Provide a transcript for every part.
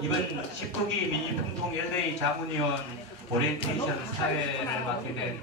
이번 19기 민주평통 LA 자문위원 오리엔테이션 사회를 맡게 된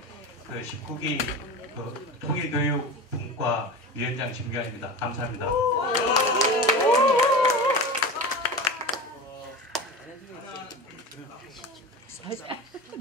그 19기 통일교육분과 위원장 김규환입니다. 감사합니다.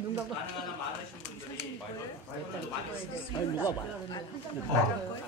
가능한 많으신 분들이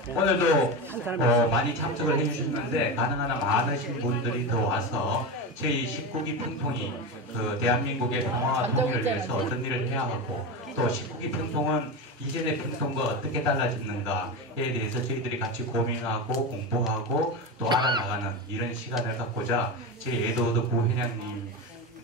오늘도 많이 참석을 해주셨는데 가능한 많으신 분들이 더 와서 저희 19기 평통이 그 대한민국의 평화와 통일을 위해서 어떤 일을 해야 하고 또 19기 평통은 이전의 평통과 어떻게 달라졌는가에 대해서 저희들이 같이 고민하고 공부하고 또 알아나가는 이런 시간을 갖고자 저희 에드워드 부회장님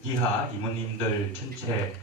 이하 이모님들 전체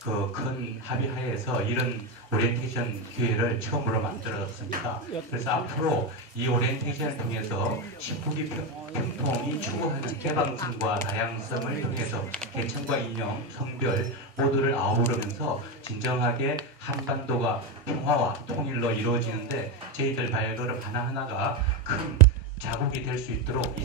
그 큰 합의하에서 이런 오리엔테이션 기회를 처음으로 만들었습니다. 그래서 앞으로 이 오리엔테이션을 통해서 19기 평통이 추구하는 개방성과 다양성을 통해서 계층과 인종, 성별 모두를 아우르면서 진정하게 한반도가 평화와 통일로 이루어지는데 저희들 발걸음 하나하나가 큰 자국이 될 수 있도록 이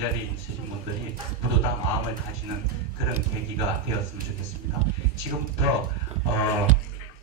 자리에 있으신 분들이 모두 다 마음을 다지는 그런 계기가 되었으면 좋겠습니다. 지금부터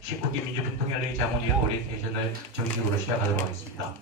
19기 민주평통 LA 자문위원 오리엔테이션을 정식으로 시작하도록 하겠습니다.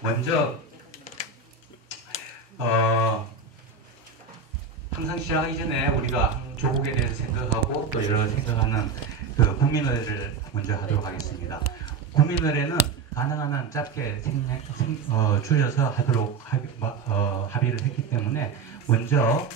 먼저 항상 시작하기 전에 우리가 조국에 대해서 생각하고 또 여러 생각하는 그 국민의례를 먼저 하도록 하겠습니다. 국민의례는 가능한 한 짧게 줄여서 하도록 합의를 했기 때문에 먼저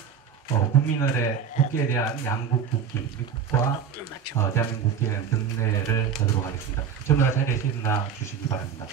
국민의례 국기에 대한 양국 국기, 미국과 대한민국 국기에 대한 경례를 하도록 하겠습니다. 전부 다 자리에서 일어나 주시기 바랍니다.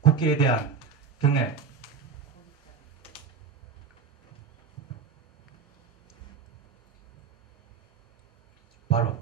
국기에 대한 경례. 바로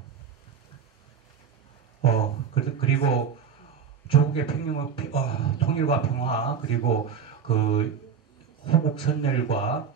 그리고 조국의 통일과 평화 그리고 그 호국선열과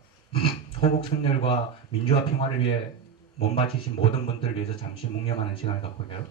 민주화 평화를 위해 몸바치신 모든 분들을 위해서 잠시 묵념하는 시간을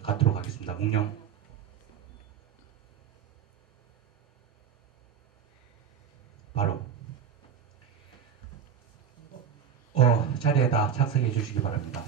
갖도록 하겠습니다. 묵념. 바로 자리에 다 착석해 주시기 바랍니다.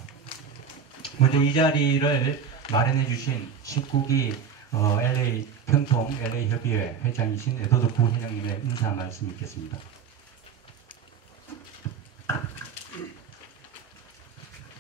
먼저 이 자리를 마련해 주신 19기 LA 평통 LA 협의회 회장이신 에드워드 부회장님의 인사 말씀 있겠습니다.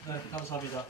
네, 감사합니다.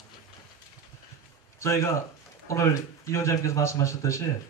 저희가 오늘 이 위원장님께서 말씀하셨듯이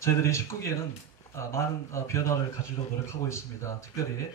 저희들이 19기에는 많은 변화를 가지려고 노력하고 있습니다. 특별히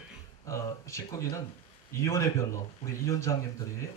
19기는 위원회별로 우리 위원장님들이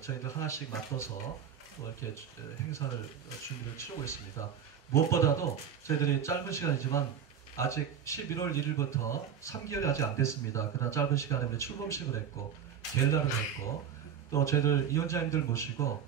저희들 하나씩 맡아서 이렇게 행사를 준비를 치르고 있습니다. 무엇보다도 저희들이 짧은 시간이지만 아직 11월 1일부터 3개월이 아직 안 됐습니다. 그러나 짧은 시간에 우리 출범식을 했고 갤라를 했고 또 저희들 위원장님들 모시고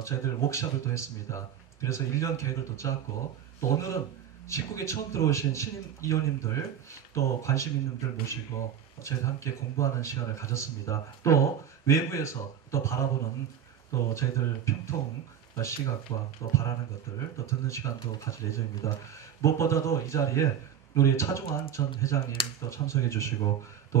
저희들 워크숍을 또 했습니다. 그래서 1년 계획을 또 짰고 또 오늘은 19기 처음 들어오신 신임 위원님들 또 관심 있는 분들 모시고 저희들 함께 공부하는 시간을 가졌습니다. 또 외부에서 또 바라보는 또 저희들 평통 시각과 또 바라는 것들 또 듣는 시간도 가질 예정입니다. 무엇보다도 이 자리에 우리 차종환 전 회장님 또 참석해 주시고 또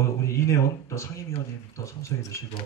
우리 이내원 또 상임위원님 또 참석해 주시고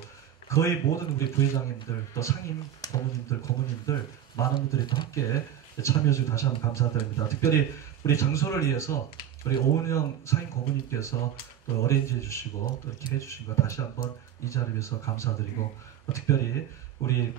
거의 모든 우리 부회장님들 또 상임 고문님들 많은 분들이 또 함께 참여해 주셔서 다시 한번 감사드립니다. 특별히 우리 장소를 위해서 우리 오은영 상임 고문님께서 또 어레인지 해주시고 또 이렇게 해주신 거 다시 한번 이 자리를 위해서 감사드리고 특별히 우리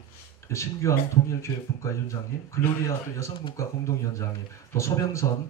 신규환 통일교육분과 위원장님, 글로리아 또 여성분과 공동위원장님, 또 소병선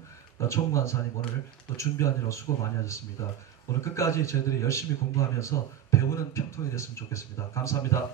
총무관사님 오늘 또 준비하느라 수고 많이 하셨습니다. 오늘 끝까지 저희들이 열심히 공부하면서 배우는 평통이 됐으면 좋겠습니다. 감사합니다.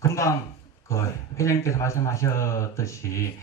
금방 그 회장님께서 말씀하셨듯이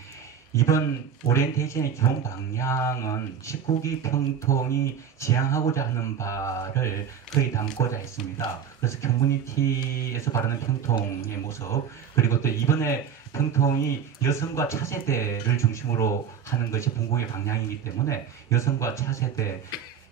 이번 오리엔테이션의 기본 방향은 19기 평통이 지향하고자 하는 바를 거의 담고자 했습니다. 그래서 커뮤니티에서 바르는 평통의 모습 그리고 또 이번에 평통이 여성과 차세대를 중심으로 하는 것이 본국의 방향이기 때문에 여성과 차세대에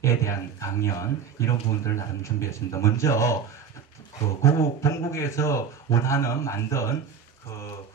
대한 강연 이런 부분들을 나름 준비했습니다. 먼저 그 본국에서 원하는 만든 그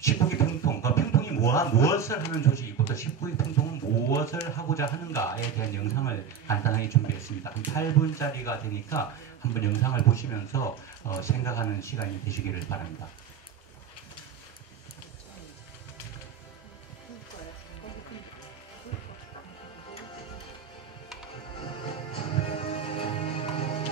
19기 평통, 그 평통이 무엇을 하는 조직이고 또 19기 평통은 무엇을 하고자 하는가에 대한 영상을 간단하게 준비했습니다. 한 8분짜리가 되니까 한번 영상을 보시면서 생각하는 시간이 되시기를 바랍니다.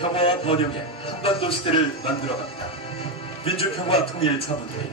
평화와 번영의 한반도 시대를 만들어갑니다. 민주평화통일자문회의.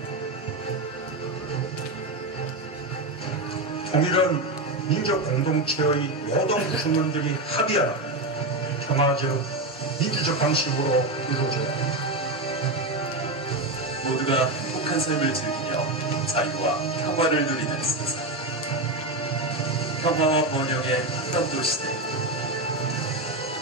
통일은 민족 공동체의 모든 구성원들이 합의하는 평화적, 민주적 방식으로 이루어져야 합니다. 모두가 행복한 삶을 즐기며 자유와 평화를 누리는 세상. 평화와 번영의 한반도 시대.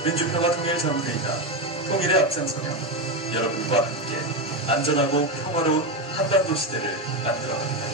민주평화통일자문회의가 통일에 앞장서며 여러분과 함께 안전하고 평화로운 한반도 시대를 만들어갑니다.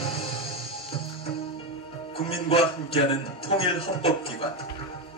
국민과 함께하는 통일헌법기관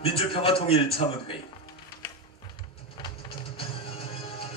민주평화통일자문회의.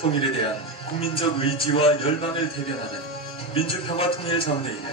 통일에 대한 국민적 의지와 열망을 대변하는 민주평화통일자문회의는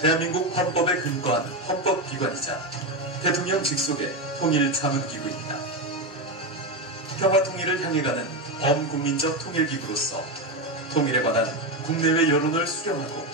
대한민국 헌법에 근거한 헌법기관이자 대통령 직속의 통일자문기구입니다. 평화통일을 향해 가는 범국민적 통일기구로서 통일에 관한 국내외 여론을 수렴하고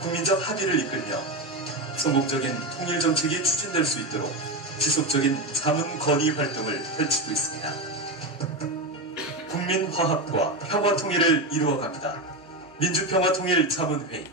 국민적 합의를 이끌며 성공적인 통일정책이 추진될 수 있도록 지속적인 자문 건의 활동을 펼치고 있습니다. 국민화합과 평화통일을 이루어갑니다. 민주평화통일자문회의.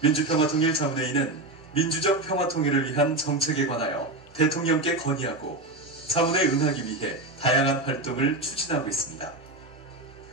민주평화통일자문회의는 민주적 평화통일을 위한 정책에 관하여 대통령께 건의하고 자문에 응하기 위해 다양한 활동을 추진하고 있습니다.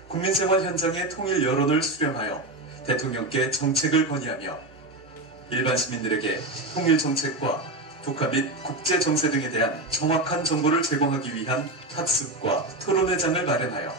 국민생활 현장의 통일 여론을 수렴하여 대통령께 정책을 건의하며 일반 시민들에게 통일 정책과 북한 및 국제 정세 등에 대한 정확한 정보를 제공하기 위한 학습과 토론회장을 마련하여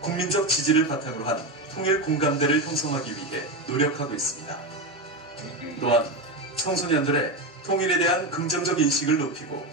국민적 지지를 바탕으로 한 통일 공감대를 형성하기 위해 노력하고 있습니다. 또한 청소년들의 통일에 대한 긍정적 인식을 높이고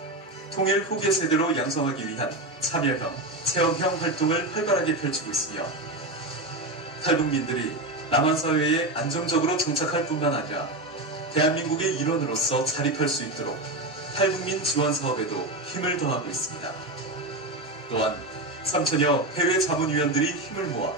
통일 후계 세대로 양성하기 위한 참여형, 체험형 활동을 활발하게 펼치고 있으며 탈북민들이 남한사회에 안정적으로 정착할 뿐만 아니라 대한민국의 일원으로서 자립할 수 있도록 탈북민 지원 사업에도 힘을 더하고 있습니다. 또한 3천여 해외 자문위원들이 힘을 모아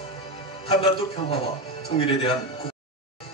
한반도 평화와 통일에 대한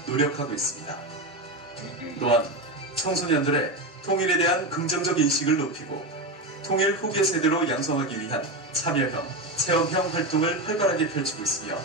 노력하고 있습니다. 또한 청소년들의 통일에 대한 긍정적 인식을 높이고 통일 후계 세대로 양성하기 위한 참여형, 체험형 활동을 활발하게 펼치고 있으며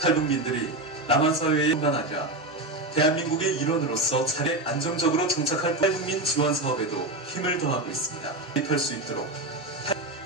탈북민들이 남한사회에 뿐만 아니라 대한민국의 일원으로서 자립 안정적으로 정착할 탈북민 지원 사업에도 힘을 더하고 있습니다. 자립할 수 있도록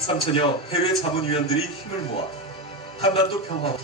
3천여 해외 자문위원들이 힘을 모아 한반도 평화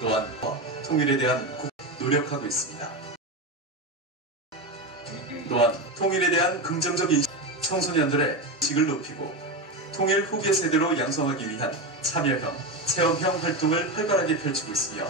또한 통일에 대한 노력하고 있습니다. 또한 통일에 대한 긍정적 인식, 청소년들의 인식을 높이고 통일 후계 세대로 양성하기 위한 참여형, 체험형 활동을 활발하게 펼치고 있으며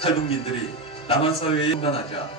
탈북민들이 남한사회에 뿐만 아니라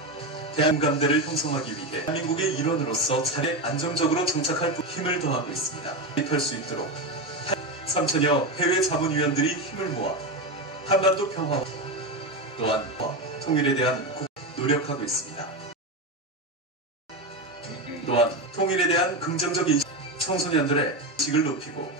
대한감대를 형성하기 위해 대한민국의 일원으로서 자립 안정적으로 정착할 힘을 더하고 있습니다. 자립할 수 있도록 3천여 해외 자문위원들이 힘을 모아 한반도 평화 또한 통일에 대한 노력하고 있습니다. 또한 통일에 대한 긍정적 인식, 청소년들의 인식을 높이고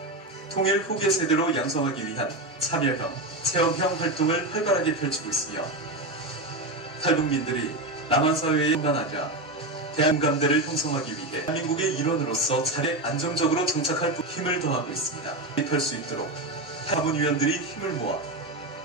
통일 후계 세대로 양성하기 위한 참여형, 체험형 활동을 활발하게 펼치고 있으며 탈북민들이 남한사회에 뿐만 아니라 대한감대를 형성하기 위해 대한민국의 일원으로서 자립 안정적으로 정착할 힘을 더하고 있습니다. 자립할 수 있도록 자문위원들이 힘을 모아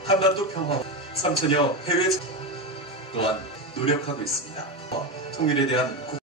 한반도 평화 3천여 해외 또한 노력하고 있습니다. 통일에 대한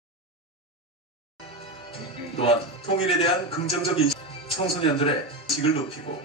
또한 통일에 대한 긍정적 인식, 청소년들의 인식을 높이고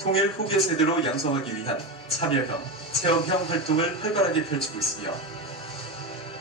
통일 후계 세대로 양성하기 위한 참여형, 체험형 활동을 활발하게 펼치고 있으며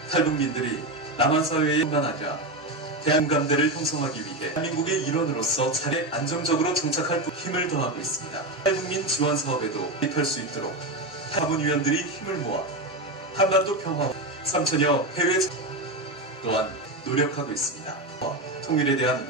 탈북민들이 남한사회에 뿐만 아니라 대한감대를 형성하기 위해 대한민국의 일원으로서 자립 안정적으로 정착할 힘을 더하고 있습니다. 탈북민 지원 사업에도 가입할 수 있도록 자문위원들이 힘을 모아 한반도 평화 3천여 해외 또한 노력하고 있습니다. 통일에 대한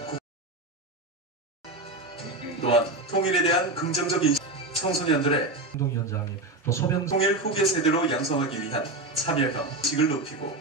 또한 통일에 대한 긍정적 인식, 청소년들의 운동위원장님, 또 소병 통일 후계 세대로 양성하기 위한 참여형 식을 높이고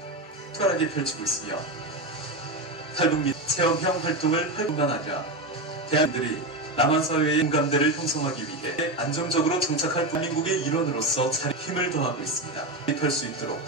투철하게 펼치고 있으며 탈북 및 체험형 활동을 활발하자 대한민국이 남한사회의 인감대를 형성하기 위해 안정적으로 정착할 대한민국의 일원으로서 힘을 더하고 있습니다. 개입할 수 있도록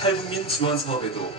탈북민 지원 사업에도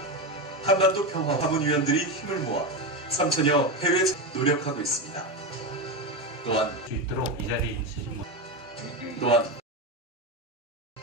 한반도 평화 자문위원들이 힘을 모아 3천여 해외 노력하고 있습니다. 또한 수 있도록 이 자리에 있으신 분 또한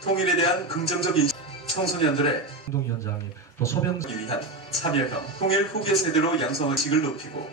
통일에 대한 긍정적 인식, 청소년들의 운동위원장님, 또 소병 위한 참여형 통일 후계 세대로 양성한 식을 높이고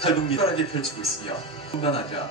탈북 및 활하게 펼치고 있으며 뿐만하자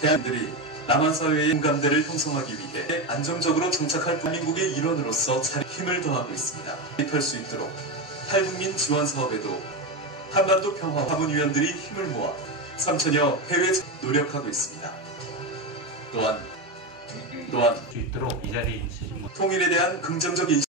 대한민국이 남한사회의 인감대를 형성하기 위해 안정적으로 정착할 대한민국의 일원으로서 힘을 더하고 있습니다. 개입할 수 있도록 탈북민 지원 사업에도 한반도 평화 자문위원들이 힘을 모아 3천여 해외 노력하고 있습니다. 또한 수 있도록 이 자리에 있으신 분 통일에 대한 긍정적 인식,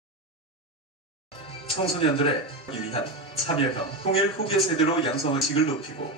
청소년들의 위한 참여형 통일 후계 세대로 양성한 식을 높이고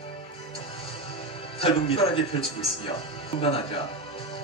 탈북 및 활하게 펼치고 있으며 뿐만하자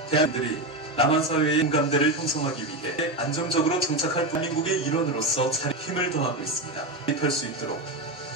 대한민국이 남한사회의 인감대를 형성하기 위해 안정적으로 정착할 대한민국의 일원으로서 힘을 더하고 있습니다. 개입할 수 있도록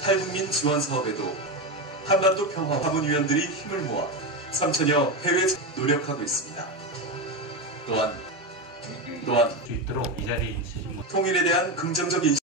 탈북민 지원 사업에도 한반도 평화 자문위원들이 힘을 모아 3천여 해외 노력하고 있습니다. 또한 수 있도록 이 자리에 있으신 분 통일에 대한 긍정적 인식,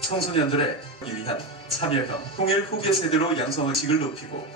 청소년들의 위한 참여형 통일 후계 세대로 양성한 식을 높이고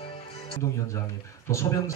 운동위원장님, 또 소병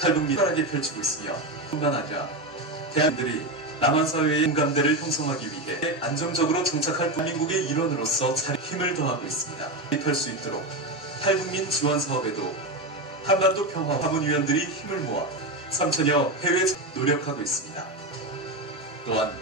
탈북 및 활하게 펼치고 있으며 뿐만하자 대한민국이 남한사회의 인감대를 형성하기 위해 안정적으로 정착할 대한민국의 일원으로서 힘을 더하고 있습니다. 개입할 수 있도록 탈북민 지원 사업에도 한반도 평화 자문위원들이 힘을 모아 3천여 해외 노력하고 있습니다. 또한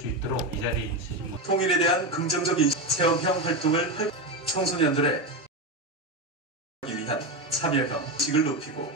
수 있도록 이 자리에 있으신 분 통일에 대한 긍정적 인식, 체험형 활동을 청소년들의 위한 참여형 식을 높이고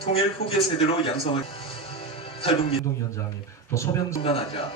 통일 후계 세대로 양성한 탈북 및 운동위원장님, 또 소병 뿐만하자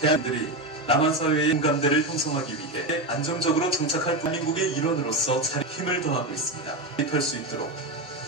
대한민국이 남한사회의 인감대를 형성하기 위해 안정적으로 정착할 대한민국의 일원으로서 힘을 더하고 있습니다. 개입할 수 있도록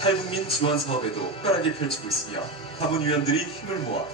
탈북민 지원 사업에도 활발하게 펼치고 있으며 자문위원들이 힘을 모아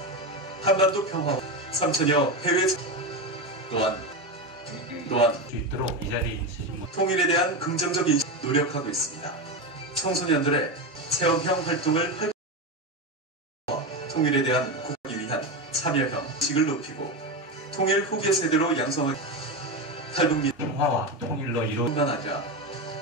한반도 평화 3천여 해외 또한 수 있도록 이 자리에 있으신 분 통일에 대한 긍정적 인식 노력하고 있습니다. 청소년들의 체험형 활동을 통일에 대한 국기 위한 참여형 식을 높이고 통일 후계 세대로 양성한 탈북 및 평화와 통일로 이루 판단하자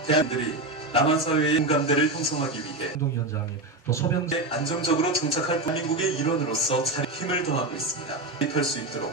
대한민국이 남한사회의 인감대를 형성하기 위해 운동위원장님, 또 소병 안정적으로 정착할 대한민국의 일원으로서 힘을 더하고 있습니다. 개입할 수 있도록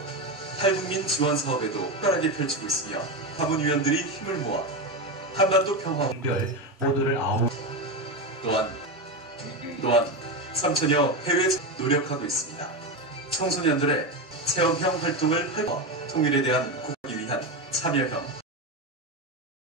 탈북민 지원 사업에도 활발하게 펼치고 있으며 자문위원들이 힘을 모아 한반도 평화 별 모두를 아우 또한 3천여 해외 노력하고 있습니다. 청소년들의 체험형 활동을 통일에 대한 국기 위한 참여형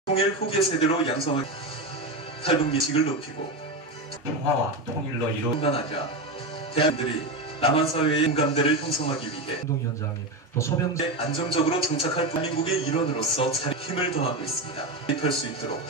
통일 후계 세대로 양성한 탈북 및 식을 높이고 평화와 통일로 이루 판단하자 대한민국이 남한사회의 인감대를 형성하기 위해 운동위원장님, 또 소병 안정적으로 정착할 대한민국의 일원으로서 힘을 더하고 있습니다. 개입할 수 있도록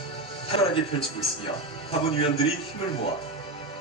활발하게 펼치고 있으며 자문위원들이 힘을 모아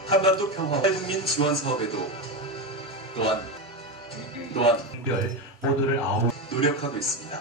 한반도 평화 탈북민 지원 사업에도 또한 별 모두를 아우 노력하고 있습니다.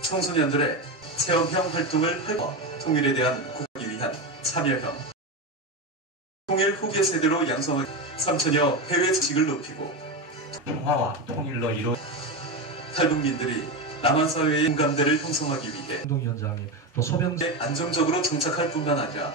청소년들의 체험형 활동을 통일에 대한 국기 위한 참여형 통일 후계 세대로 양성한 3천여 해외 식을 높이고 평화와 통일로 이루 탈북민들이 남한사회의 인감대를 형성하기 위해 운동위원장님, 또 소병 안정적으로 정착할 뿐만하자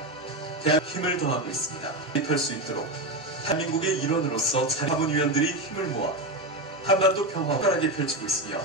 대한 힘을 더하고 있습니다. 개입할 수 있도록 대한민국의 일원으로서 자문위원들이 힘을 모아 한반도 평화 활발하게 펼치고 있으며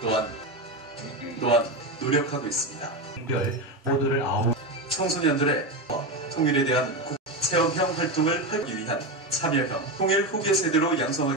또한 노력하고 있습니다. 별 모두를 아우 청소년들의 통일에 대한 체험형 활동을 하기 위한 참여형 통일 후계 세대로 양성한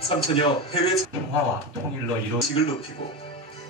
3천여 해외 평화와 통일로 이루 식을 높이고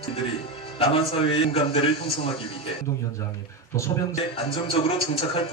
그들이 남한사회의 인감대를 형성하기 위해 운동위원장님, 또 소병 안정적으로 정착할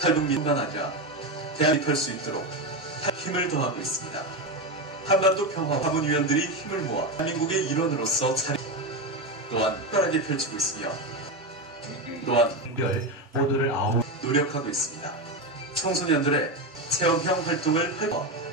탈북 및 판단하자 대한민국할 수 있도록 힘을 더하고 있습니다. 한반도 평화 자문위원들이 힘을 모아 대한민국의 일원으로서 자리 또한 특별하게 펼치고 있으며 또한 별 모두를 노력하고 있습니다. 청소년들의 체험형 활동을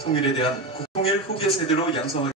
통일에 대한 통일 후계 세대로 양성하기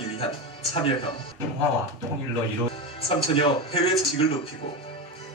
위한 참여형 평화와 통일로 이루 3천여 해외 지식을 높이고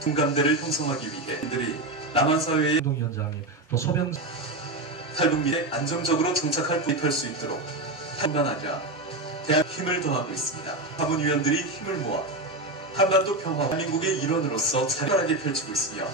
동감대를 형성하기 위해 이들이 남한 사회의 운동위원장님 또 소병 탈북 및에 안정적으로 정착할 구입할 수 있도록 판단하자 대한 힘을 더하고 있습니다. 자문위원들이 힘을 모아 한반도 평화 대한민국의 일원으로서 자리하게 펼치고 있으며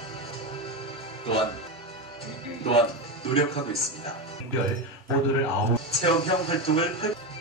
또한 노력하고 있습니다. 별 모두를 체험형 활동을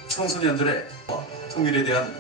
청소년들의 통일에 대한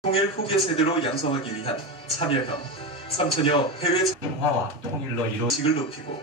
통일 후계 세대로 양성하기 위한 참여형 3천여 해외 평화와 통일로 이루 지식을 높이고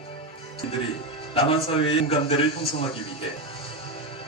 이들이 남한 사회의 공감대를 형성하기 위해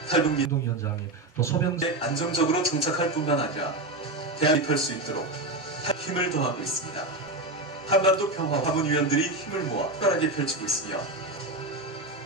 탈북 및 운동위원장님 또 소병 안정적으로 정착할 뿐만 아니라 대한입할 수 있도록 힘을 더하고 있습니다. 한반도 평화 자문위원들이 힘을 모아 특별하게 펼치고 있으며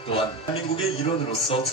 또한 대한민국의 일원으로서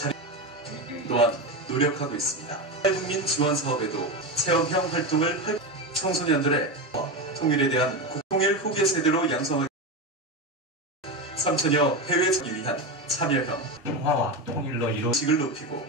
노력하고 있습니다. 탈북민 지원 사업에도 체험형 활동을 청소년들의 통일에 대한 통일 후계 세대로 양성하기 3천여 해외 지기 위한 참여형 평화와 통일로 이루 지식을 높이고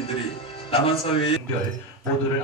이들이 남한 사회의 별 모두를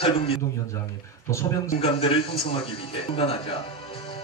탈북 및 운동위원장님 또 소병 공감대를 형성하기 위해 판단하자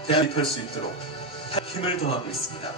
대한입할 수 있도록 힘을 더하고 있습니다.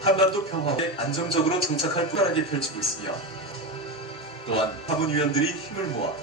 한반도 평화에 안정적으로 정착할 특별하게 펼치고 있으며 또한 자문위원들이 힘을 모아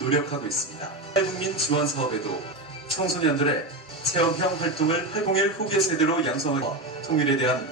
노력하고 있습니다. 탈북민 지원 사업에도 청소년들의 체험형 활동을 통일 후계 세대로 양성하기 통일에 대한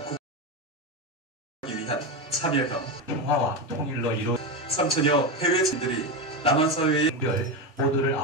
위한 참여형 평화와 통일로 이루 3천여 해외 지들이 남한 사회의 별 모두를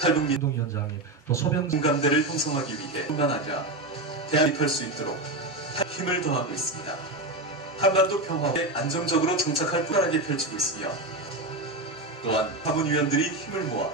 탈북 및 운동위원장님 또 소병 공감대를 형성하기 위해 판단하자 대한입할 수 있도록 힘을 더하고 있습니다. 한반도 평화에 안정적으로 정착할 특별하게 펼치고 있으며 또한 자문위원들이 힘을 모아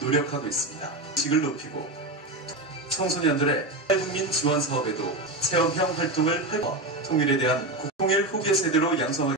노력하고 있습니다. 지식을 높이고 청소년들의 탈북민 지원 사업에도 체험형 활동을 통일에 대한 통일 후계 세대로 양성하기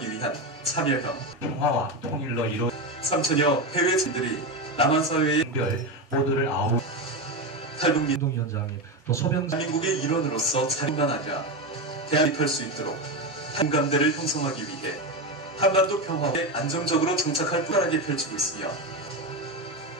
위한 참여형 평화와 통일로 이루 3천여 해외 지들이 남한 사회의 별 모두를 탈북 및 운동위원장님 또 소병 대한민국의 일원으로서 자립만하자 대한입할 수 있도록 공감대를 형성하기 위해 한반도 평화에 안정적으로 정착할 특별하게 펼치고 있으며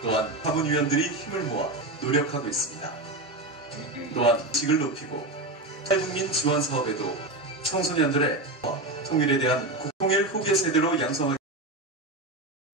또한 자문위원들이 힘을 모아 노력하고 있습니다. 또한 지식을 높이고 탈북민 지원 사업에도 청소년들의 통일에 대한 통일 후계 세대로 양성하기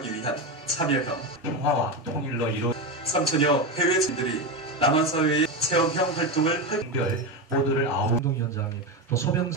위한 참여형 평화와 통일로 이루 3천여 해외 지들이 남한 사회의 체험형 활동을 별 모두를 운동위원장님 또 소병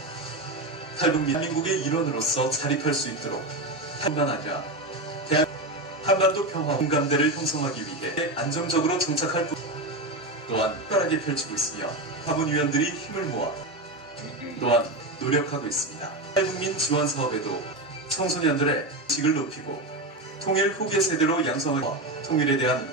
탈북 및 대한민국의 일원으로서 자립할 수 있도록 판단하자 한반도 평화 공감대를 형성하기 위해 안정적으로 정착할 또한 특별하게 펼치고 있으며 자문위원들이 힘을 모아 노력하고 있습니다. 탈북민 지원 사업에도 청소년들의 지식을 높이고 통일 후계 세대로 양성하기 통일에 대한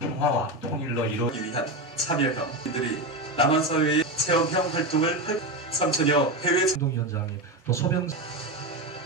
평화와 통일로 이루 위한 참여형 이들이 남한 사회의 체험형 활동을 3천여 해외 운동위원장님 또 소병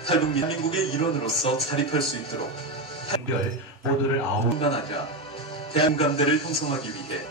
탈북 및 대한민국의 일원으로서 자립할 수 있도록 별 모두를 판단하자 대한감대를 형성하기 위해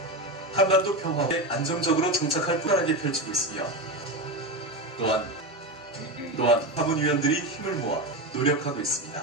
한반도 평화에 안정적으로 정착할 특별하게 펼치고 있으며 또한 자문위원들이 힘을 모아 노력하고 있습니다.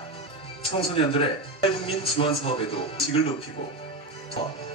청소년들의 탈북민 지원 사업에도 지식을 높이고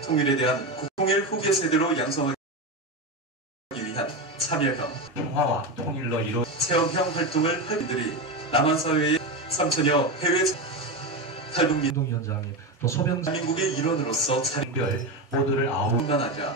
통일에 대한 통일 후계 세대로 양성하기 위한 참여형 평화와 통일로 이루 체험형 활동을 이들이 남한 사회의 3천여 해외 탈북 및 운동위원장님 또 소병 대한민국의 일원으로서 별 모두를 판단하자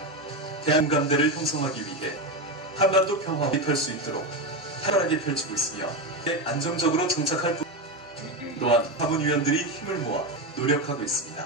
대한감대를 형성하기 위해 한반도 평화에 입할 수 있도록 특별하게 펼치고 있으며 안정적으로 정착할 또한 자문위원들이 힘을 모아 노력하고 있습니다.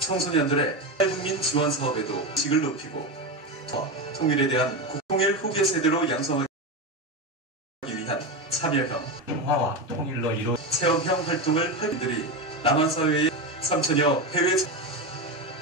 청소년들의 탈북민 지원 사업에도 지식을 높이고 통일에 대한 통일 후계 세대로 양성하기 위한 참여형 평화와 통일로 이루 체험형 활동을 이들이 남한 사회의 3천여 해외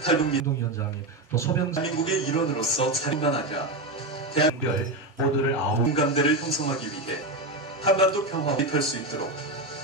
탈북 및 운동위원장님 또 소병 대한민국의 일원으로서 자립만하자 대한별 모두를 공감대를 형성하기 위해 한반도 평화에 입할 수 있도록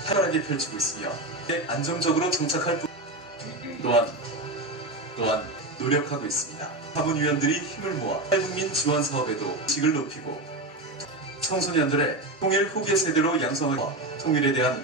활발하게 펼치고 있으며 안정적으로 정착할 또한 노력하고 있습니다. 자문위원들이 힘을 모아 탈북민 지원 사업에도 직을 높이고 청소년들의 통일 후계 세대로 양성하고 통일에 대한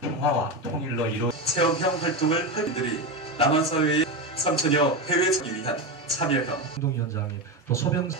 평화와 통일로 이루 체험형 활동을 활들이 남한사회의 3천여 해외 참여를 위한 참여형 운동위원장님 또 소병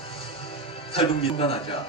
탈북민만 아니라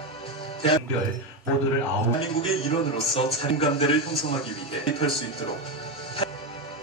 대한별 모두를 대한민국의 일원으로서 자신감대를 형성하기 위해 입할 수 있도록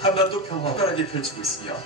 한반도 평화 활발하게 펼치고 있으며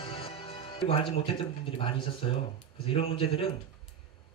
그리고 알지 못했던 분들이 많이 있었어요. 그래서 이런 문제들은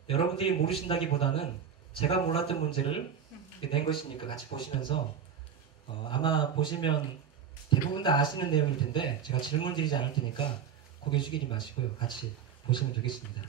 여러분들이 모르신다기보다는 제가 몰랐던 문제를 낸 것이니까 같이 보시면서 아마 보시면 대부분 다 아시는 내용일 텐데 제가 질문 드리지 않을 테니까 고개 숙이지 마시고요. 같이 보시면 되겠습니다.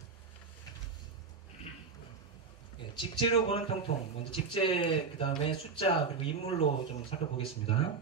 예, 직제로 보는 평통, 먼저 직제, 그 다음에 숫자, 그리고 인물로 좀 살펴보겠습니다.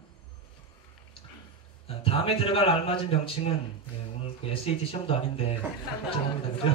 다음에 들어갈 알맞은 명칭은 오늘 그 SAT 시험도 아닌데 걱정합니다, 그죠?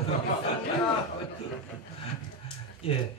예,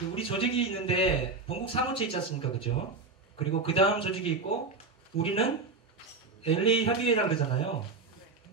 우리 조직이 있는데 본국 사무처 있지 않습니까, 그죠? 그리고 그 다음 조직이 있고 우리는 LA 협의회라고 그러잖아요.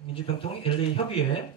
민주평통 LA 협의회.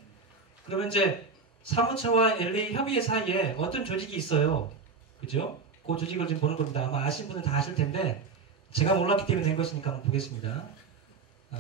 그러면 이제 사무처와 LA 협의회 사이에 어떤 조직이 있어요, 그죠? 그 조직을 지금 보는 겁니다. 아마 아시는 분은 다 아실 텐데 제가 몰랐기 때문에 된 것이니까 한번 보겠습니다.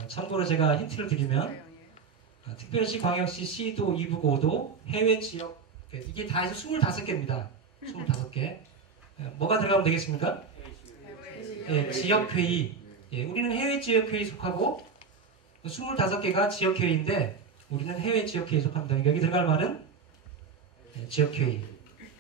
참고로 제가 힌트를 드리면 특별시, 광역시, 시도, 이부고도, 해외 지역 이게 다 해서 25개입니다. 25개. 뭐가 들어가면 되겠습니까? 예, 지역회의. 예, 우리는 해외 지역회의에 속하고 25개가 지역회의인데 우리는 해외 지역회의에 속합니다. 여기 들어갈 말은 지역회의.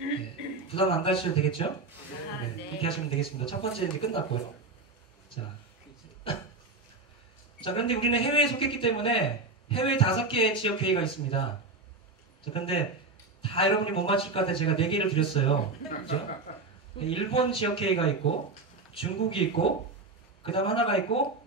예, 부담 안 가셔도 되겠죠? 네, 이렇게 하시면 되겠습니다. 첫 번째 이제 끝났고요. 자, 그런데 우리는 해외에 속했기 때문에 해외 5개의 지역회의가 있습니다. 자, 그런데 다 여러분이 못 맞힐 것 같아서 제가 4개를 드렸어요. 그죠? 일본 지역회의가 있고, 중국이 있고, 그 다음 하나가 있고,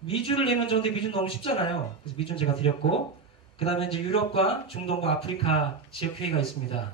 미주를 내면 좋은데 미주는 너무 쉽잖아요. 그래서 미주는 제가 드렸고, 그 다음에 이제 유럽과 중동과 아프리카 지역회의가 있습니다.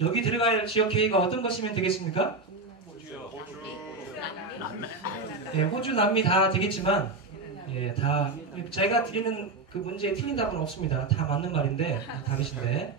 여기 들어갈 지역회의가 어떤 것이면 되겠습니까? 예, 호주, 남미 다 되겠지만, 예, 다 제가 드리는 그 문제에 틀린 답은 없습니다. 다 맞는 말인데 답이신데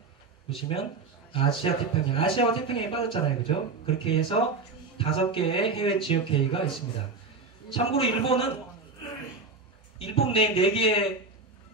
보시면 아시아 태평양, 아시아와 태평양이 빠졌잖아요, 그죠? 그렇게 해서 5개의 해외 지역 회의가 있습니다. 참고로 일본 내에 4개의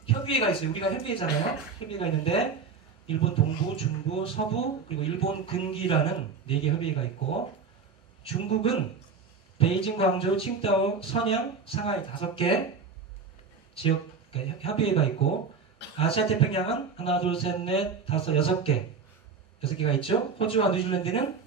협의회가 있어요. 우리가 협의회잖아요. 협의회가 있는데 일본 동부, 중부, 서부 그리고 일본 근기라는 4개 협의회가 있고 중국은 베이징, 광저우, 칭다오, 선양, 상하이 5개 지역 협의회가 있고 아시아 태평양은 하나, 둘, 셋, 넷, 다섯, 6개 6개가 있죠. 호주와 뉴질랜드는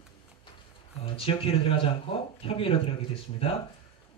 지역회의로 들어가지 않고 협의회로 들어가게 됐습니다.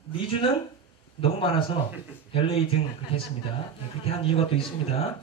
미주는 너무 많아서 LA 등 그렇게 했습니다. 그렇게 한 이유가 또 있습니다.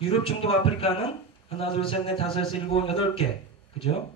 유럽, 중동, 아프리카는 하나, 둘, 셋, 넷, 다섯, 여섯, 일곱, 8개 그죠?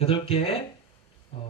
8개의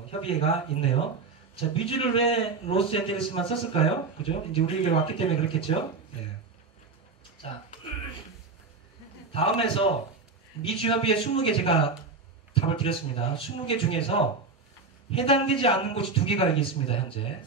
협의회가 있네요. 자, 미주를 왜 로스앤젤레스만 썼을까요? 그죠? 이제 우리에게 왔기 때문에 그렇겠죠? 네. 자, 다음에서 미주 협의회 20개 제가 답을 드렸습니다. 20개 중에서 해당되지 않는 곳이 2개가 여기 있습니다, 현재.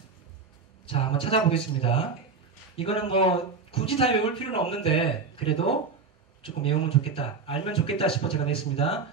자, 한번 찾아보겠습니다. 이거는 뭐 굳이 다 외울 필요는 없는데 그래도 조금 외우면 좋겠다, 알면 좋겠다 싶어 제가 냈습니다.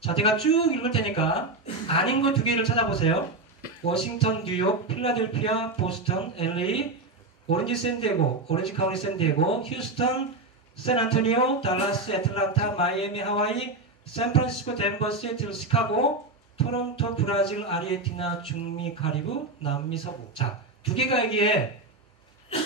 자, 제가 쭉 읽을 테니까 아닌 거 2개를 찾아보세요. 워싱턴, 뉴욕, 필라델피아, 보스턴, LA, 오렌지 샌디에고, 오렌지 카운티 샌디에고, 휴스턴, 샌안토니오, 달라스, 애틀란타, 마이애미, 하와이, 샌프란시스코, 덴버, 시애틀, 시카고, 토론토, 브라질, 아르헨티나, 중미, 카리브, 남미, 서부. 자, 2개가 여기에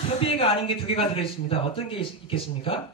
협의회가 아닌 게 2개가 들어있습니다. 어떤 게 있겠습니까?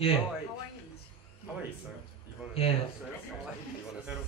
예. 하와이 있어요? 예.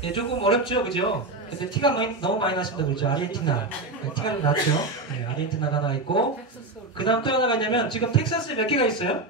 예, 조금 어렵죠, 그죠? 근데 티가 너무 많이 나십니다, 그렇죠? 아르헨티나. 네, 티가 좀 났죠? 네, 아르헨티나가 하나 있고, 그 다음 또 하나가 있냐면, 지금 텍사스에 몇 개가 있어요?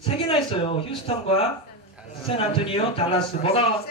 3개나 있어요. 휴스턴과 샌안토니오, 달라스. 뭐가?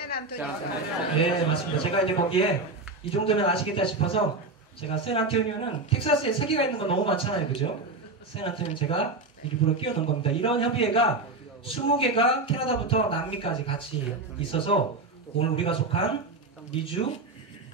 네, 맞습니다. 제가 이제 거기에 이 정도면 아시겠다 싶어서, 제가 샌안토니오는 텍사스에 3개가 있는 거 너무 많잖아요, 그죠? 샌안토니오 제가 일부러 끼워넣은 겁니다. 이런 협의회가 20개가 캐나다부터 남미까지 같이 있어서 오늘 우리가 속한 미주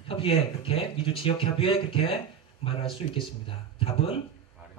협의회, 그렇게 미주 지역 협의회 그렇게 말할 수 있겠습니다. 답은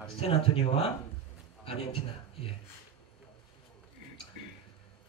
샌안토니오와 아르헨티나. 예.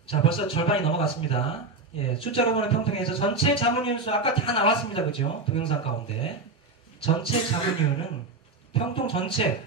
자, 벌써 절반이 넘어갔습니다. 예, 숫자로 보는 평통에서 전체 자문위원수 아까 다 나왔습니다. 그죠? 동영상 가운데. 전체 자문위원은 평통 전체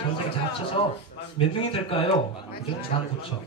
전체가 다 합쳐서 몇 명이 될까요? 그죠? 19,000.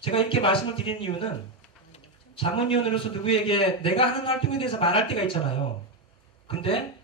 제가 이렇게 말씀을 드리는 이유는 자문위원으로서 누구에게 내가 하는 활동에 대해서 말할 때가 있잖아요. 근데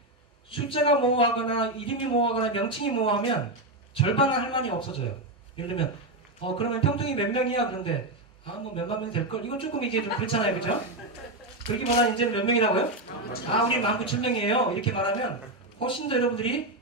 숫자가 모호하거나 이름이 모호하거나 명칭이 모호하면 절반은 할 말이 없어져요. 예를 들면 그러면 평통이 몇 명이야? 그런데 뭐 몇만 명 될걸? 이건 조금 이게 좀 그렇잖아요. 그죠? 그렇기보다 이제는 몇 명이라고요? 우리 19,000명이에요. 이렇게 말하면 훨씬 더 여러분들이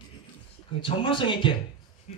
그 전문성 있게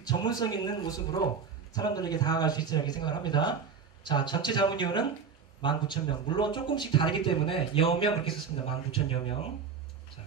전문성 있는 모습으로 사람들에게 다가갈 수 있으리라고 생각을 합니다. 자, 전체 자문위원은 19,000명. 물론 조금씩 다르기 때문에 여명 그렇게 썼습니다. 19,000여 명. 자,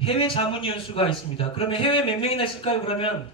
해외 자문위원 수가 있습니다. 그러면 해외 몇 명이나 있을까요? 그러면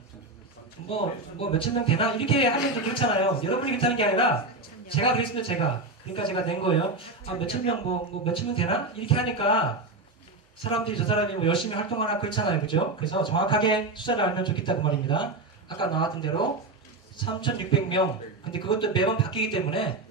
뭐 몇천 명 되나? 이렇게 하면 좀 그렇잖아요. 여러분이 그렇다는 게 아니라 제가 그랬습니다. 그러니까 제가 낸 거예요. 몇천 명 몇천 명 되나? 이렇게 하니까 사람들이 저 사람이 뭐 열심히 활동하나 그렇잖아요. 그죠? 그래서 정확하게 숫자를 알면 좋겠다고 말입니다. 아까 나왔던 대로 3,600명. 근데 그것도 매번 바뀌기 때문에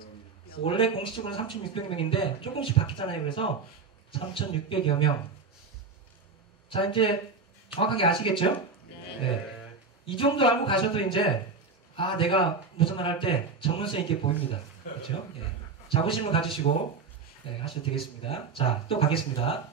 원래 공식적으로는 3,600명인데 조금씩 바뀌잖아요. 그래서 3,600여 명. 자, 이제 정확하게 아시겠죠? 네. 이 정도 알고 가셔도 이제 내가 무슨 말 할 때 전문성 있게 보입니다. 그렇죠? 예. 자부심을 가지시고 하셔도 되겠습니다. 자, 또 가겠습니다.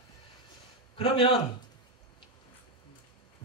그러면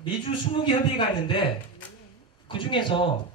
미주 20개 협의회가 있는데 그 중에서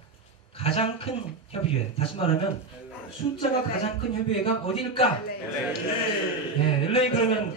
가장 큰 협의회, 다시 말하면 숫자가 가장 큰 협의회가 어디일까? 네, LA 그러면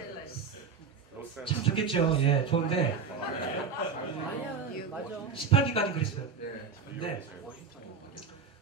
참 좋겠죠. 예, 좋은데 18기까지 그랬어요. 근데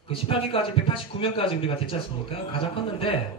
그 18기까지 189명까지 우리가 됐지 않습니까? 가장 컸는데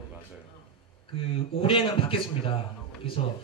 그 올해는 바뀌었습니다. 그래서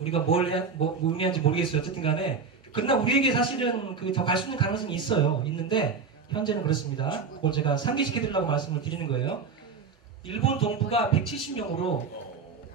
우리가 뭘 의미하는지 모르겠어요. 어쨌든 간에 그러나 우리에게 사실은 그 더 갈 수 있는 가능성이 있는데 현재는 그렇습니다. 그걸 제가 상기시켜드리려고 말씀을 드리는 거예요. 일본 동부가 170명으로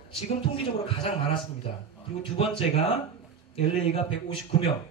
지금 통계적으로 가장 많았습니다. 그리고 두 번째가 LA가 159명.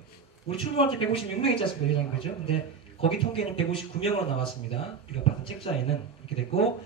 우리 출발할 때 156명 있지 않습니까? 회장님, 그죠? 근데 거기 통계는 159명으로 나왔습니다. 우리가 받은 책자에는 이렇게 됐고,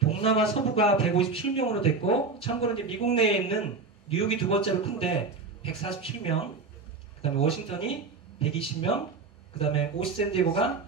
동남아 서부가 157명으로 됐고, 참고로 이제 미국 내에 있는 뉴욕이 두 번째로 큰데 147명, 그 다음에 워싱턴이 120명, 그 다음에 오스샌디에고가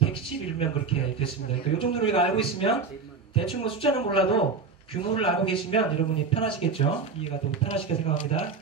111명 그렇게 됐습니다. 그러니까 이 정도로 우리가 알고 있으면 대충 뭐 숫자는 몰라도 규모를 알고 계시면 여러분이 편하시겠죠? 이해가 더 편하시게 생각합니다.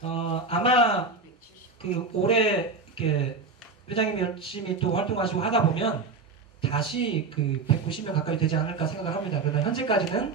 아마 그 올해 이렇게 회장님이 열심히 또 활동하시고 하다 보면 다시 그 190명 가까이 되지 않을까 생각을 합니다. 그러나 현재까지는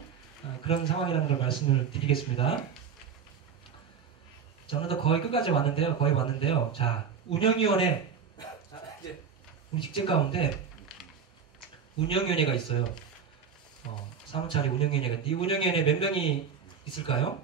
그런 상황이라는 걸 말씀을 드리겠습니다. 저는 더 거의 끝까지 왔는데요. 자, 운영위원회 우리 직책 가운데 운영위원회가 있어요. 사무차례 운영위원회가 있는데 이 운영위원회 몇 명이 있을까요?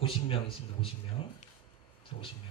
50명 있습니다. 50명. 자, 50명.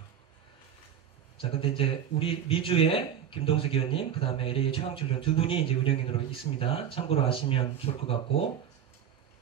자, 근데 이제 우리 미주의 김동숙 의원님, 그 다음에 LA 최강철 의원 두 분이 이제 운영위원으로 있습니다. 참고로 아시면 좋을 것 같고.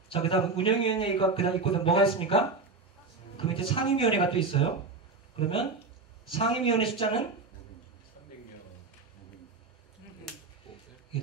자, 그 다음 운영위원회가 그 다음 있고 뭐가 있습니까? 그 밑에 상임위원회가 또 있어요. 그러면 상임위원회 숫자는?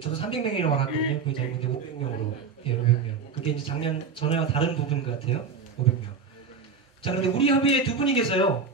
저도 300명이라고 알았거든요. 그 이제 500명으로. 예, 500명. 그게 이제 전에와 다른 부분 같아요. 500명. 자, 그런데 우리 협의회에 두 분이 계세요.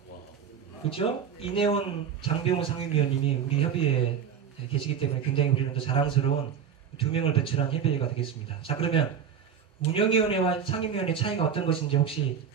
그렇죠? 이내원 장병호 상임위원님이 우리 협의회에 계시기 때문에 굉장히 우리는 더 자랑스러운 두 명을 배출한 협의회가 되겠습니다. 자, 그러면 운영위원회와 상임위원회 차이가 어떤 것인지 혹시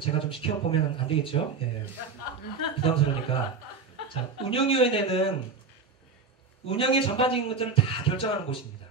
제가 좀 시켜보면 안 되겠죠? 부담스러우니까. 자, 운영위원회는 운영의 전반적인 것들을 다 결정하는 곳입니다.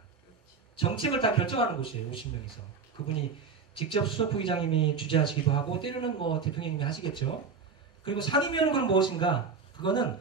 정책을 다 결정하는 곳이에요. 50명이서. 그분이 직접 수석부의장님이 주재하시기도 하고 때로는 뭐 대통령님이 하시겠죠. 그리고 상임위원회는 그건 무엇인가? 그거는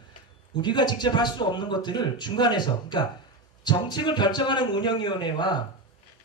우리가 직접 할 수 없는 것들을 중간에서, 그러니까 정책을 결정하는 운영위원회와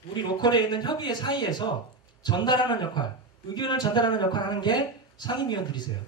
우리 로컬에 있는 협의회 사이에서 전달하는 역할, 의견을 전달하는 역할을 하는 게 상임위원들이세요.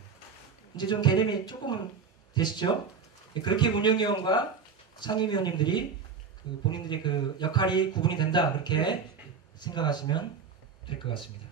이제 좀 개념이 조금은 되시죠? 그렇게 운영위원과 상임위원님들이 그 본인들의 그 역할이 구분이 된다 그렇게 생각하시면 될 것 같습니다.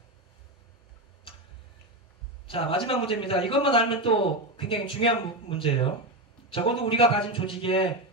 자, 마지막 문제입니다. 이것만 알면 또 굉장히 중요한 문제예요. 적어도 우리가 가진 조직의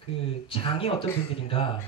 그 장이 어떤 분들인가,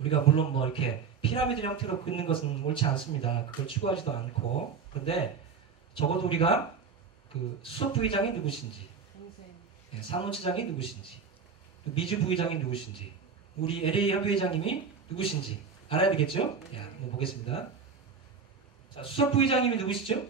우리가 물론 뭐 이렇게 피라미드 형태로 긋는 것은 옳지 않습니다. 그걸 추구하지도 않고. 그런데 적어도 우리가 그 수석 부의장이 누구신지, 사무처장이 누구신지, 미주 부의장이 누구신지, 우리 LA 협의회장님이 누구신지 알아야 되겠죠? 야, 한번 보겠습니다. 자, 수석 부의장님이 누구시죠?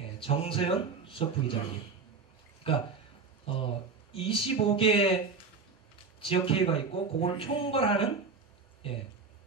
예, 정세현 수석 부의장님. 그러니까 25개 지역회의가 있고 그걸 총괄하는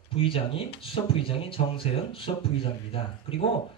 부의장이 수석 부의장이 정세현 수석 부의장입니다. 그리고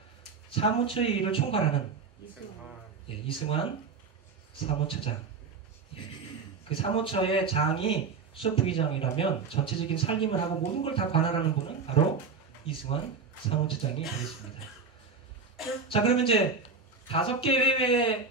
사무처회의를 총괄하는 이승환 사무처장. 그 사무처의 장이 수석 부의장이라면 전체적인 살림을 하고 모든 걸 다 관할하는 분은 바로 이승환 사무처장이 되겠습니다. 자, 그러면 이제 5개 회의의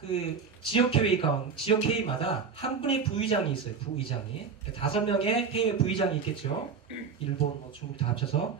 그 지역회의마다 한 분의 부의장이 있어요. 부의장이. 5명의 회의 부의장이 있겠죠. 일본, 중국 다 합쳐서.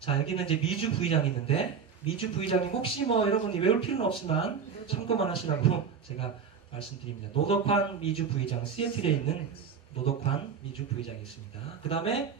자, 여기는 이제 미주 부의장이 있는데, 미주 부의장님 혹시 뭐 여러분이 외울 필요는 없지만 참고만 하시라고 제가 말씀드립니다. 노덕환 미주 부의장, 시애틀에 있는 노덕환 미주 부의장이 있습니다. 그 다음에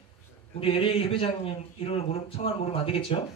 우리 LA 협의장님 이름을 성함을 모르면 안 되겠죠?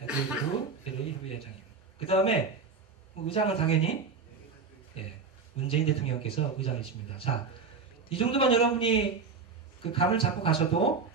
에드워드 LA 협의장님. 그 다음에 의장은 당연히 문재인 대통령께서 의장이십니다. 자, 이 정도만 여러분이 그 감을 잡고 가셔도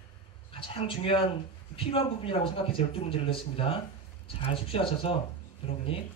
가장 중요한 필요한 부분이라고 생각해서 12문제를 냈습니다. 잘 숙지하셔서 여러분이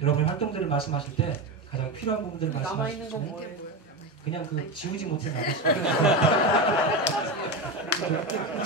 여러분의 활동들을 말씀하실 때 가장 필요한 부분들을 말씀하시면 그냥 그 지우지 못해 나가시고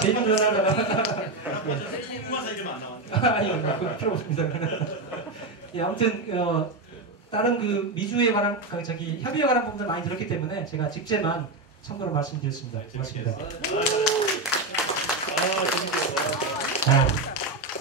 제 이름 전화하다가 궁금해서 이름 안 나왔네. 아니요, 그거 필요 없습니다. 예, 아무튼 다른 그 미주에 관한 협의에 관한 부분들 많이 들었기 때문에 제가 직제만 참고로 말씀드렸습니다. 고맙습니다.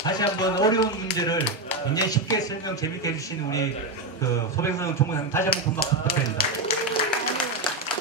다시 한번 어려운 문제를 굉장히 쉽게 설명 재밌게 해주신 우리 그 소백선 총무장님 다시 한번 금방 부탁드립니다.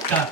자,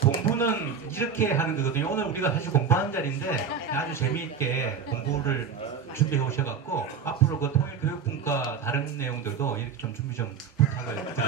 공부는 이렇게 하는 거거든요. 오늘 우리가 사실 공부하는 자리인데 아주 재미있게 공부를 준비해 오셔갖고 앞으로 그 통일교육분과 다른 내용들도 이렇게 좀 준비 좀 부탁을 드립니다.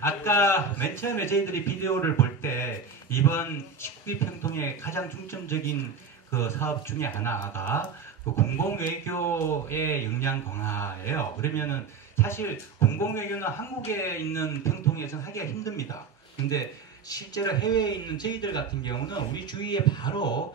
아까 맨 처음에 저희들이 비디오를 볼 때 이번 식비 평통의 가장 중점적인 그 사업 중에 하나가 그 공공외교의 역량 강화예요. 그러면은 사실 공공외교는 한국에 있는 평통에서 하기가 힘듭니다. 근데 실제로 해외에 있는 저희들 같은 경우는 우리 주위에 바로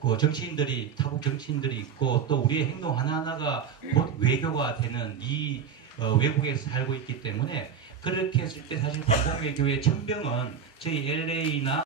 그 정치인들이, 타국 정치인들이 있고 또 우리의 행동 하나하나가 곧 외교가 되는 이 외국에서 살고 있기 때문에 그렇게 했을 때 사실 공공외교의 천병은 저희 LA나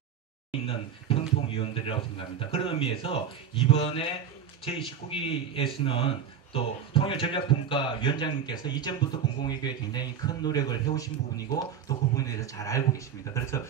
있는 평통위원들이라고 생각합니다. 그런 의미에서 이번에 저희 19기에서는 또 통일전략분과 위원장님께서 이전부터 공공외교에 굉장히 큰 노력을 해오신 부분이고 또 그 부분에 대해서 잘 알고 계십니다. 그래서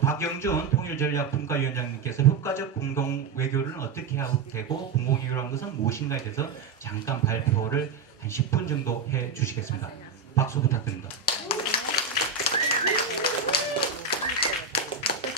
박영준 통일전략분과 위원장님께서 효과적 공동외교를 어떻게 하고 되고 공공외교라는 것은 무엇인가에 대해서 잠깐 발표를 한 10분 정도 해주시겠습니다. 박수 부탁드립니다.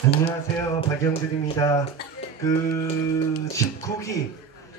안녕하세요, 박영준입니다. 그 19기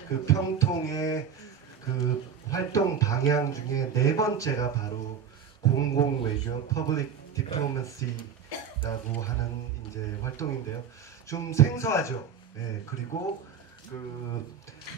그 평통의 그 활동 방향 중에 4번째가 바로 공공외교 (Public Diplomacy)라고 하는 이제 활동인데요. 좀 생소하죠. 네, 그리고 그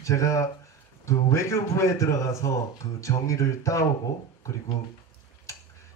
제가 그 외교부에 들어가서 그 정의를 따오고 그리고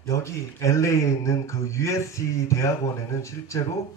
여기 LA에 있는 그 USC 대학원에는 실제로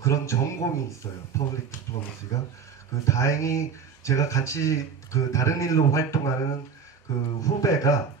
그런 전공이 있어요. 퍼블릭 디플로마시가. 그 다행히 제가 같이 그 다른 일로 활동하는 그 후배가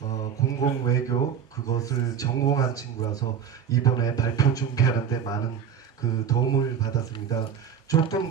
공공외교 그것을 전공한 친구라서 이번에 발표 준비하는데 많은 그 도움을 받았습니다. 조금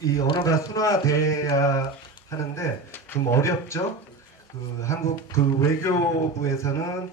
이 언어가 순화돼야 하는데 좀 어렵죠. 그 한국 그 외교부에서는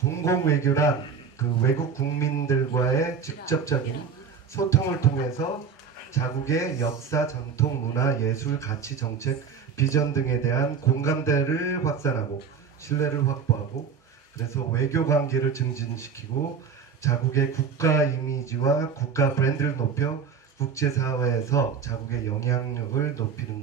공공외교란 그 외국 국민들과의 직접적인 소통을 통해서 자국의 역사, 전통, 문화, 예술, 가치, 정책, 비전 등에 대한 공감대를 확산하고 신뢰를 확보하고 그래서 외교 관계를 증진시키고 자국의 국가 이미지와 국가 브랜드를 높여 국제사회에서 자국의 영향력을 높이는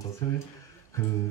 것을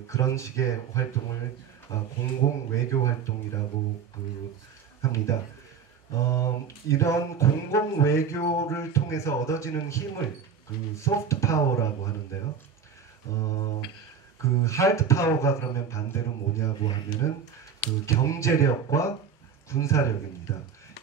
그런 식의 활동을 공공 외교 활동이라고 합니다. 이런 공공 외교를 통해서 얻어지는 힘을 소프트 파워라고 하는데요. 하드 파워가 그러면 반대로 뭐냐고 하면은 경제력과 군사력입니다.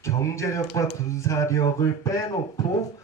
경제력과 군사력을 빼놓고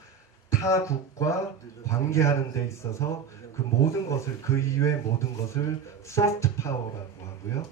타국과 관계하는 데 있어서 그 모든 것을 그 이외의 모든 것을 소프트 파워라고 하고요.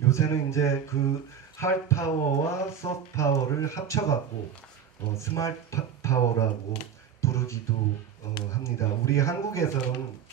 요새는 이제 하드 파워와 소프트 파워를 합쳐갖고 스마트 파워라고 부르기도 합니다. 우리 한국에서는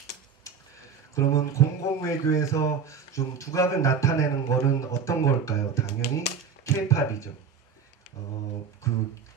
그러면 공공외교에서 좀 두각을 나타내는 거는 어떤 걸까요? 당연히 K-팝이죠.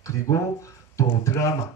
그리고 또 드라마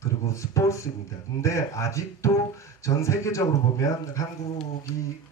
그리고 스포츠입니다. 근데 아직도 전 세계적으로 보면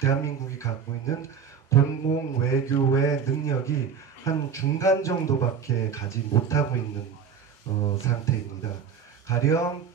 대한민국이 갖고 있는 공공 외교의 능력이 한 중간 정도밖에 가지 못하고 있는 상태입니다. 가령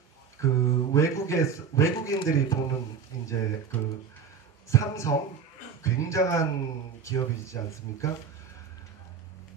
외국인들이 보는 이제 삼성 굉장한 기업이지 않습니까?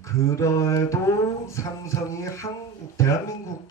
그래도 삼성이 대한민국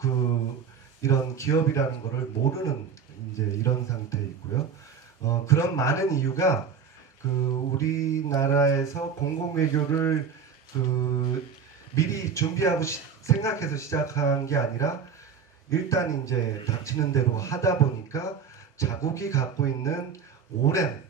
이런 기업이라는 것을 모르는 이제 이런 상태에 있고요. 그런 많은 이유가 우리나라에서 공공외교를 미리 준비하고 생각해서 시작한 게 아니라 일단 이제 닥치는 대로 하다 보니까 자국이 갖고 있는 오랜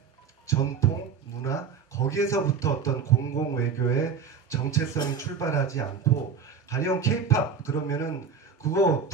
전통, 문화 거기에서부터 어떤 공공외교의 정체성이 출발하지 않고 가령 K-팝 그러면은 그거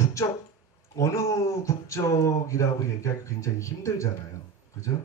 어느 국적이라고 얘기하기 굉장히 힘들잖아요. 그죠?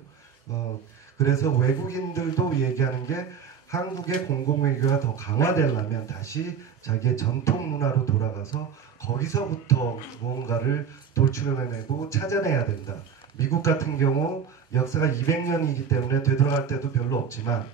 그래서 외국인들도 얘기하는 게 한국의 공공외교가 더 강화되려면 다시 자기의 전통 문화로 돌아가서 거기서부터 무언가를 돌출해내고 찾아내야 된다. 미국 같은 경우 역사가 200년이기 때문에 되돌아갈 때도 별로 없지만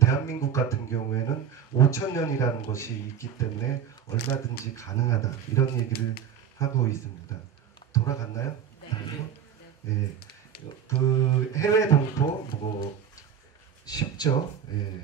대한민국 같은 경우에는 5000년이라는 것이 있기 때문에 얼마든지 가능하다. 이런 얘기를 하고 있습니다. 돌아갔나요? 네. 해외 동포 쉽죠. 예.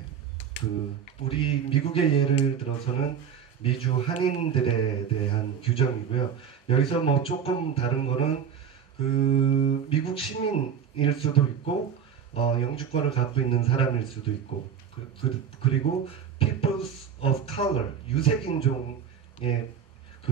우리 미국의 예를 들어서는 미주 한인들에 대한 규정이고요. 여기서 조금 다른 거는 미국 시민일 수도 있고 영주권을 갖고 있는 사람일 수도 있고 그리고 Peoples of Color 유색인종에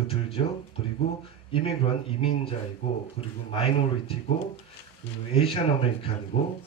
들죠. 그리고 이미그런 이민자이고 그리고 마이너리티고 에이시안 아메리칸이고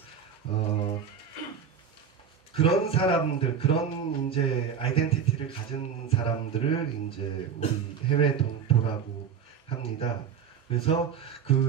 그런 사람들 그런 이제 아이덴티티를 가진 사람들을 이제 우리 해외 동포라고 합니다. 그래서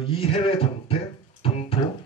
이 해외 동포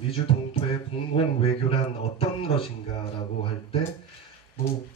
미주 동포의 공공 외교란 어떤 것인가라고 할 때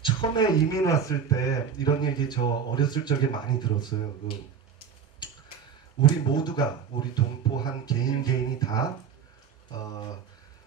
처음에 이민 왔을 때 이런 얘기 저 어렸을 적에 많이 들었어요. 우리 모두가 우리 동포 한 개인이 다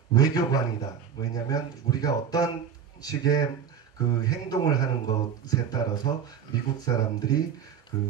외교관이다. 왜냐하면 우리가 어떤 식의 행동을 하는 것에 따라서 미국 사람들이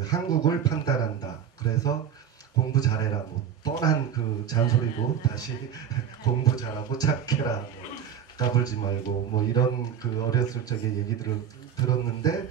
한국을 판단한다. 그래서 공부 잘해라. 뻔한 잔소리고 다시 공부 잘하고 착해라. 까불지 말고 이런 어렸을 적에 얘기들을 들었는데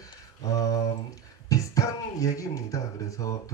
비슷한 얘기입니다. 그래서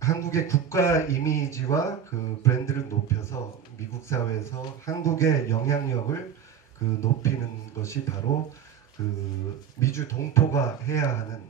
한국의 국가 이미지와 브랜드를 높여서 미국 사회에서 한국의 영향력을 높이는 것이 바로 미주 동포가 해야 하는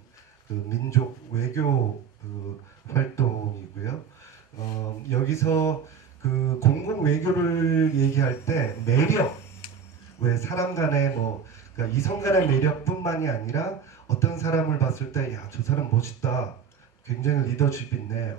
민족 외교 활동이고요. 여기서 공공 외교를 얘기할 때 매력, 왜 사람 간의 그러니까 이성 간의 매력뿐만이 아니라 어떤 사람을 봤을 때 야, 저 사람 멋있다. 굉장히 리더십 있네.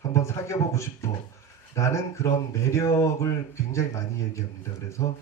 한번 사귀어보고 싶어. 라는 그런 매력을 굉장히 많이 얘기합니다. 그래서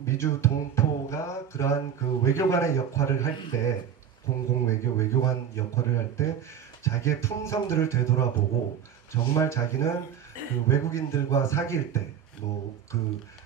미주 동포가 그러한 외교관의 역할을 할 때 공공외교, 외교관 역할을 할 때 자기의 품성들을 되돌아보고 정말 자기는 그 외국인들과 사귈 때,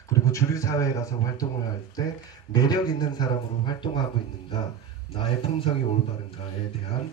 그리고 주류 사회에 가서 활동을 할 때 매력 있는 사람으로 활동하고 있는가, 나의 품성이 올바른가에 대한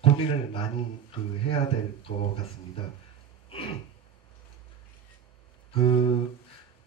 고민을 많이 해야 될 것 같습니다.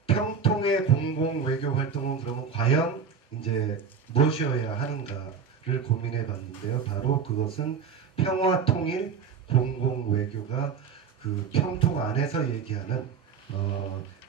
평통의 공공 외교 활동은 그러면 과연 이제 무엇이어야 하는가를 고민해 봤는데요. 바로 그것은 평화 통일 공공 외교가 그 평통 안에서 얘기하는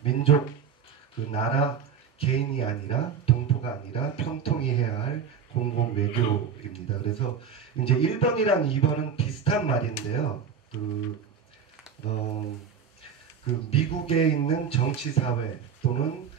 민족, 나라, 개인이 아니라 동포가 아니라 평통이 해야 할 공공 외교입니다. 그래서 이제 1번이랑 2번은 비슷한 말인데요. 미국에 있는 정치사회 또는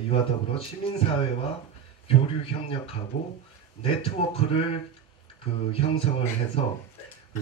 이와 더불어 시민사회와 교류 협력하고 네트워크를 형성을 해서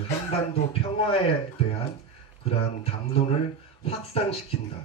한반도 평화에 대한 그러한 담론을 확산시킨다.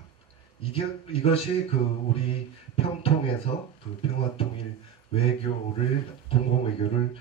이것이 우리 평통에서 평화통일 외교를, 공공외교를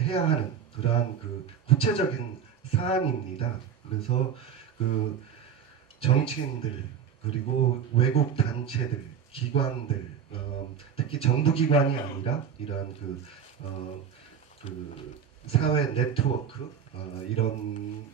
해야 하는 그러한 구체적인 사안입니다. 그래서 정치인들, 그리고 외국 단체들, 기관들, 특히 정부기관이 아니라 이러한 사회 네트워크, 이런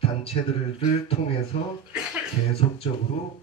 단체들을 통해서 계속적으로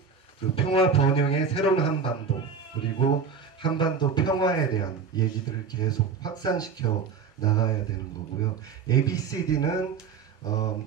평화 번영의 새로운 한반도, 그리고 한반도 평화에 대한 얘기들을 계속 확산시켜 나가야 되는 거고요. ABCD는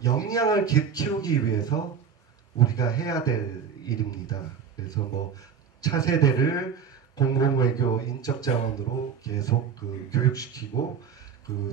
역량을 키우기 위해서 우리가 해야 될 일입니다. 그래서 차세대를 공공외교 인적 자원으로 계속 교육시키고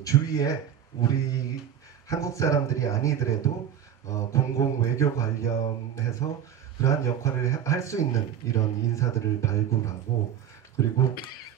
주위에 우리 한국 사람들이 아니더라도 공공외교 관련해서 그러한 역할을 할 수 있는 이런 인사들을 발굴하고, 그리고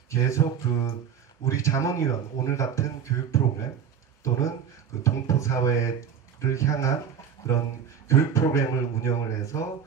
계속 우리 자문위원, 오늘 같은 교육 프로그램 또는 동포 사회를 향한 그런 교육 프로그램을 운영을 해서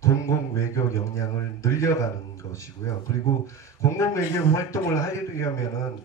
공공 외교 역량을 늘려가는 것이고요. 그리고 공공 외교 활동을 하려면은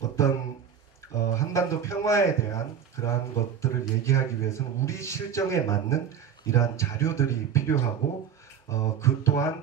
어떤 한반도 평화에 대한 그러한 것들을 얘기하기 위해서는 우리 실정에 맞는 이러한 자료들이 필요하고, 또한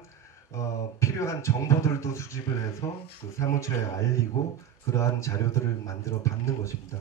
필요한 정보들도 수집을 해서 사무처에 알리고 그러한 자료들을 만들어 받는 것입니다.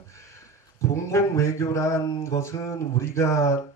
공공 외교란 것은 우리가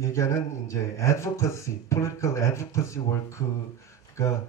얘기하는 이제 advocacy, political advocacy work가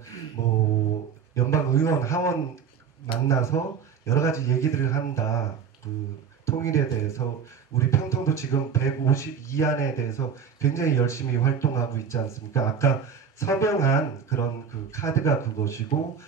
연방 의원, 하원 만나서 여러 가지 얘기들을 한다. 통일에 대해서 우리 평통도 지금 152안에 대해서 굉장히 열심히 활동하고 있지 않습니까? 아까 서명한 그런 카드가 그것이고,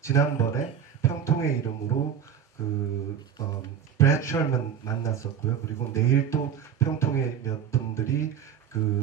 지난번에 평통의 이름으로 브래드 셜먼 만났었고요. 그리고 내일 또 평통의 몇 분들이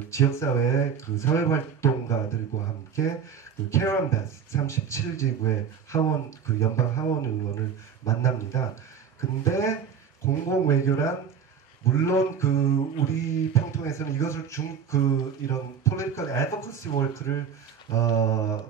지역사회의 사회활동가들과 함께 캐런 베스 37지구의 연방 하원 의원을 만납니다. 근데 공공외교란 물론 우리 평통에서는 이것을 이런 political advocacy work를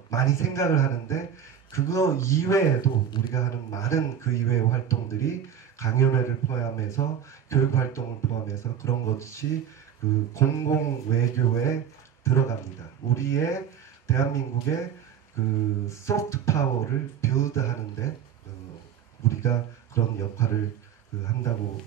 많이 생각을 하는데, 그거 이외에도 우리가 하는 많은 이외의 활동들이 강연회를 포함해서 교육활동을 포함해서 그런 것이 공공외교에 들어갑니다. 우리의 대한민국의 소프트 파워를 빌드하는데 우리가 그런 역할을 한다고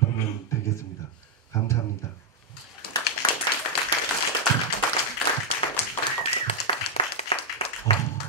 보면 되겠습니다. 감사합니다.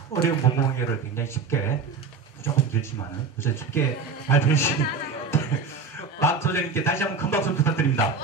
어려운 공공외교를 굉장히 쉽게, 조금 길지만은 쉽게 발표해 주신 박 소장님께 다시 한번 큰 박수 부탁드립니다.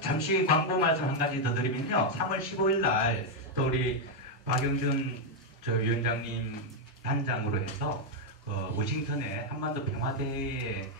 잠시 광고 말씀 한 가지 더 드리면요. 3월 15일 날 또 우리 박영준 위원장님 단장으로 해서 워싱턴의 한반도 평화대회에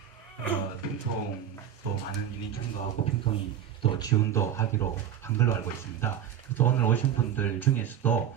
평통도 많은 인이 참가하고 평통이 또 지원도 하기로 한 걸로 알고 있습니다. 그래서 오늘 오신 분들 중에서도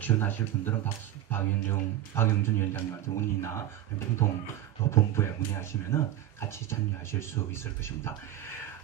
지원하실 분들은 박영준 위원장님한테 문의나 평통 본부에 문의하시면은 같이 참여하실 수 있을 것입니다.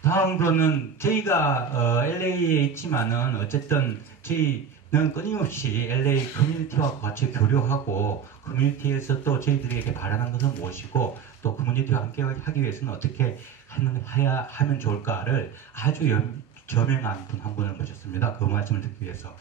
다음으로는 저희가 LA에 있지만은 어쨌든 저희는 끊임없이 LA 커뮤니티와 같이 교류하고 커뮤니티에서 또 저희들에게 바라는 것을 모시고 또 커뮤니티와 함께 하기 위해서는 어떻게 하면 좋을까를 아주 저명한 분 한 분을 모셨습니다. 그 말씀을 듣기 위해서.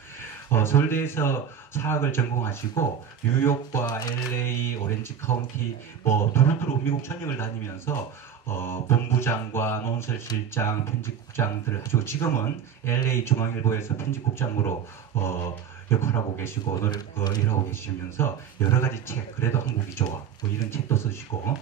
서울대에서 사학을 전공하시고 뉴욕과 LA, 오렌지 카운티 뭐 두루두루 미국 전역을 다니면서 본부장과 논설실장, 편집국장들을 하시고 지금은 LA 중앙일보에서 편집국장으로 역할하고 계시고 일하고 계시면서 여러 가지 책, 그래도 한국이 좋아 뭐 이런 책도 쓰시고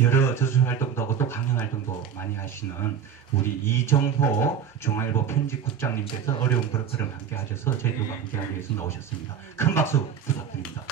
여러 저술 활동도 하고 또 강연 활동도 많이 하시는 우리 이정호 중앙일보 편집국장님께서 어려운 걸음 함께 하셔서 저희들과 함께 하기 위해서 나오셨습니다. 큰 박수 부탁드립니다.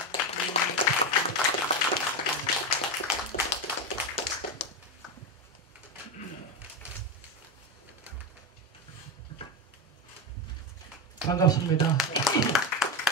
반갑습니다.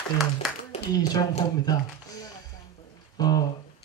네, 이종호입니다.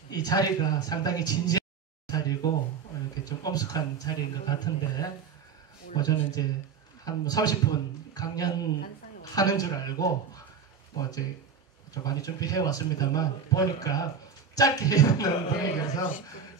이 자리가 상당히 진지한 자리고 이렇게 좀 엄숙한 자리인 것 같은데 저는 이제 한 30분 강연하는 줄 알고 이제 좀 많이 준비해 왔습니다만 보니까 짧게 해놓는 분위기여서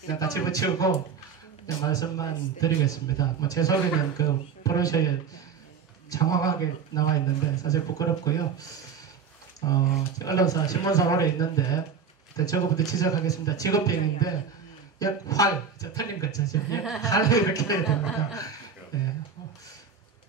그냥 다 집어치우고 그냥 말씀만 드리겠습니다. 제 소리는 그 브로셔에 장황하게 나와 있는데 사실 부끄럽고요. 언론사 신문사 오래 있는데 저거부터 지적하겠습니다. 직업병인데 활, 틀린 거죠. 활 이렇게 해야 됩니다. 네.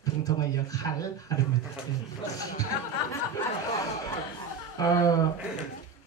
평통의 할입니다.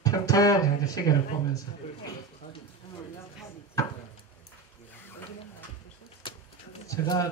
평통 이제 시계를 보면서 제가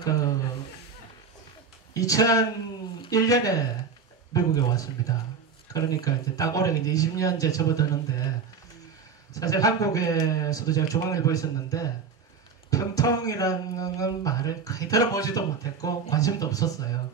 2001년에 미국에 왔습니다. 그러니까 이제 딱 올해 이제 20년째 접어드는데 사실 한국에서도 제가 중앙일보에 있었는데 평통이라는 말을 거의 들어보지도 못했고 관심도 없었어요.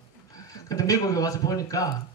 근데 미국에 와서 보니까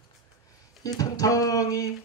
이 평통이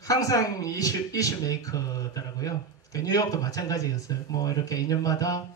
항상 이슈 메이커더라고요. 뉴욕도 마찬가지였어요. 뭐 이렇게 2년마다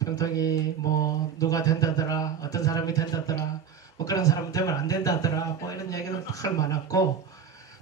평통이 뭐 누가 된다더라, 어떤 사람이 된다더라, 뭐 그런 사람 되면 안 된다더라, 뭐 이런 얘기는 할 많았고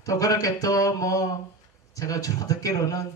또 그렇게 또 뭐 제가 주로 듣기로는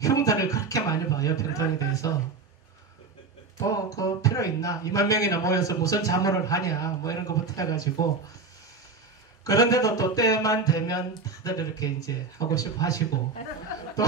흉들을 그렇게 많이 봐요. 평통에 대해서. 뭐 그 필요 있나? 2만 명이나 모여서 무슨 자문을 하냐? 뭐 이런 것부터 해가지고 그런데도 또 때만 되면 다들 이렇게 이제 하고 싶어 하시고 또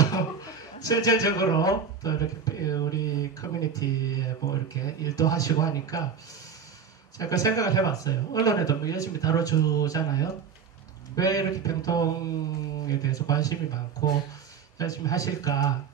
실질적으로 또 이렇게 우리 커뮤니티에 뭐 이렇게 일도 하시고 하니까 제가 생각을 해봤어요. 언론에도 뭐 열심히 다뤄주잖아요. 왜 이렇게 평통에 대해서 관심이 많고 열심히 하실까?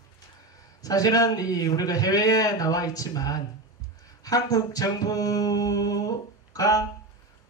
사실은 우리가 해외에 나와 있지만 한국 정부가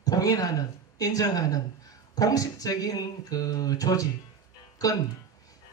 공인하는, 인정하는 공식적인 그 조직은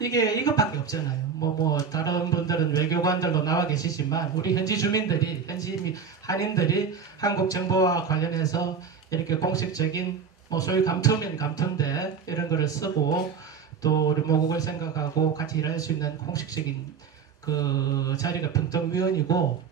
이것밖에 없잖아요. 뭐 다른 분들은 외교관들도 나와 계시지만 우리 현지 주민들이, 현지 한인들이 한국 정부와 관련해서 이렇게 공식적인 뭐 소위 감투면 감투인데 이런 거를 쓰고 또 우리 모국을 생각하고 같이 일할 수 있는 공식적인 그 자리가 평통위원이고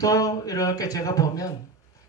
또 이렇게 제가 보면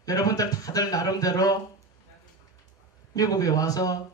여러분들 다들 나름대로 미국에 와서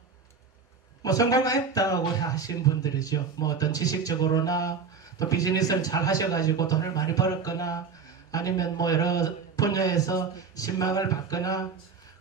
뭐 성공했다고 하신 분들이죠. 뭐 어떤 지식적으로나 또 비즈니스를 잘 하셔가지고 돈을 많이 벌었거나 아니면 뭐 여러 분야에서 신망을 받거나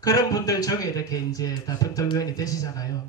그런 분들 중에 이렇게 이제 다 평통위원이 되시잖아요.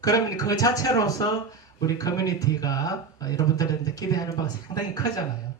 그러면 그 자체로서 우리 커뮤니티가 여러분들한테 기대하는 바가 상당히 크잖아요.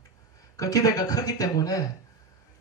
그 기대가 크기 때문에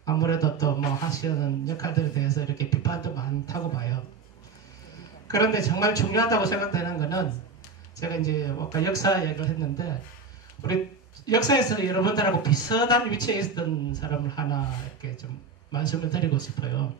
아무래도 또 뭐 하시는 역할들에 대해서 이렇게 비판도 많다고 봐요. 그런데 정말 중요하다고 생각되는 거는 제가 이제 아까 역사 얘기를 했는데 우리 역사에서 여러분들하고 비슷한 위치에 있었던 사람을 하나 이렇게 좀 말씀을 드리고 싶어요.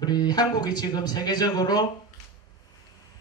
우리 한국이 지금 세계적으로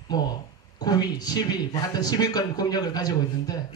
뭐 9위, 10위, 뭐 하여튼 10위권 국력을 가지고 있는데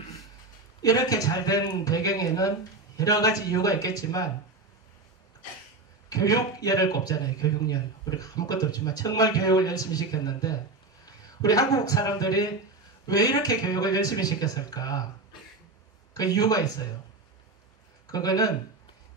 이렇게 잘 된 배경에는 여러 가지 이유가 있겠지만 교육열을 꼽잖아요. 교육열. 우리가 아무것도 없지만 정말 교육을 열심히 시켰는데 우리 한국 사람들이 왜 이렇게 교육을 열심히 시켰을까? 그 이유가 있어요. 그거는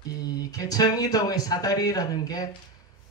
이 개청 이동의 사다리라는 게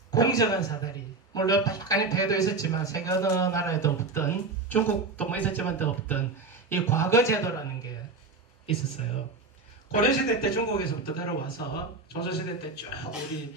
공정한 사다리. 물론 약간의 폐해도 있었지만 세계 어느 나라에도 없던, 중국도 뭐 있었지만 더 없던 이 과거 제도라는 게 있었어요. 고려시대 때 중국에서부터 내려와서 조선시대 때 쭉 우리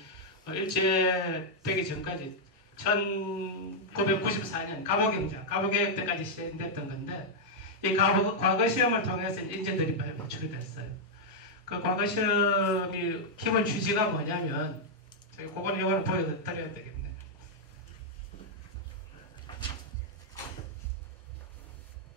일제되기 전까지 1994년 갑오개혁 때까지 시행됐던 건데, 이 과거 시험을 통해서 인재들이 많이 배출이 됐어요. 그 과거 시험이 기본 취지가 뭐냐면, 제가 그거는 이거는 보여드려야 되겠네.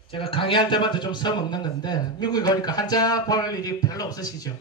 제가 강의할 때마다 좀 써먹는 건데, 미국에 가니까 한자 볼 일이 별로 없으시죠?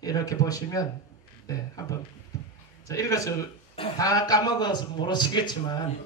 이렇게 보시면, 네, 한번 자, 읽어서 다 까먹어서 모르시겠지만,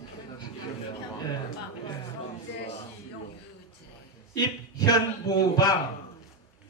입현무방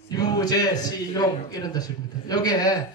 유제시용 이런 뜻입니다. 이게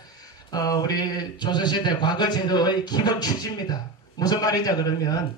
우리 조선시대 과거 제도의 기본 취지입니다. 무슨 말이냐 그러면,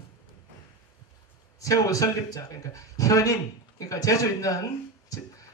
세울 설립자, 그러니까 현인, 그러니까 재주 있는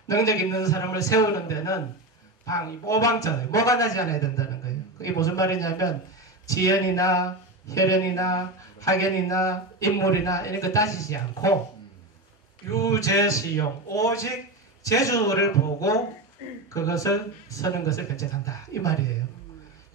능력 있는 사람을 세우는 데는 방이 모방자예요. 뭐가 나지 않아야 된다는 거예요. 그게 무슨 말이냐면 지연이나 혈연이나 학연이나 인물이나 이런 거 따지지 않고 유재시용, 오직 재주를 보고 그것을 쓰는 것을 결정한다 이 말이에요.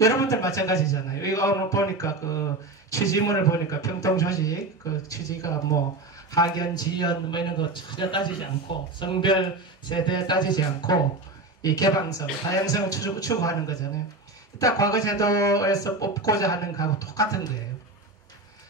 여러분들 마찬가지잖아요. 이거 오늘 보니까 그 취지문을 보니까 평통조직 그 취지가 뭐 학연, 지연 뭐 이런 거 전혀 따지지 않고 성별, 세대 따지지 않고 이 개방성, 다양성을 추구하는 거잖아요. 일단 과거 제도에서 뽑고자 하는 거하고 똑같은 거예요.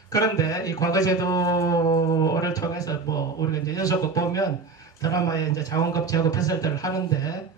그런데 이 과거 제도를 통해서 뭐 우리가 이제 연속극 보면 드라마에 이제 자원급제하고 패설들을 하는데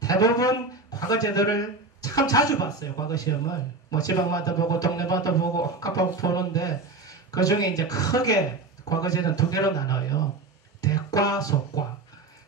대부분 과거 제도를 참 자주 봤어요. 과거 시험을 뭐 지방마다 보고 동네마다 보고 각각 보는데 그 중에 이제 크게 과거 제도는 두 개로 나눠요. 대과, 속과.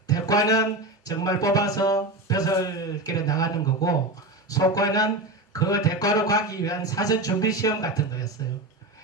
대과는 정말 뽑아서 벼슬길에 나가는 거고, 속과는 그 대과로 가기 위한 사전 준비 시험 같은 거였어요.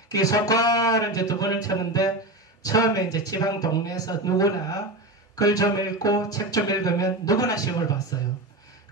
그 속과를 이제 두 번을 쳤는데 처음에 이제 지방 동네에서 누구나 글 좀 읽고 책 좀 읽으면 누구나 시험을 봤어요.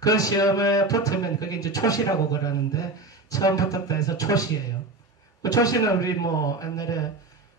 그 시험에 붙으면 그게 이제 초시라고 그러는데 처음 붙었다 해서 초시예요. 그 초시는 우리 뭐 옛날에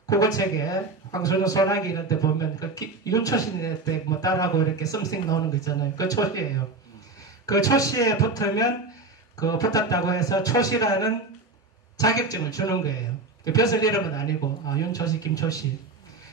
국어책에 황소년 소나기 이런 데 보면 그 윤초시 때 뭐 딸하고 이렇게 썸씽 나오는 거 있잖아요. 그 초시예요. 그 초시에 붙으면 그 붙었다고 해서 초시라는 자격증을 주는 거예요. 그 벼슬 이름은 아니고 윤초시, 김초시.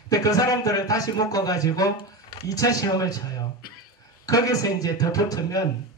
근데 그 사람들을 다시 묶어가지고 2차 시험을 쳐요. 거기서 이제 더 붙으면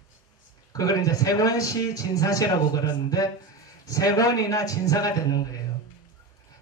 그걸 이제 세권시, 진사시라고 그러는데 세권이나 진사가 되는 거예요.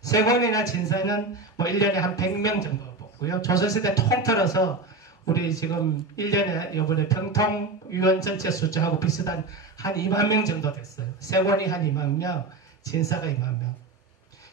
세권이나 진사는 뭐 1년에 한 100명 정도 뽑고요. 조선시대 통틀어서 우리 지금 1년에 이번에 평통 위원 전체 숫자하고 비슷한 한 2만 명 정도 됐어요. 세권이 한 2만 명, 진사가 2만 명.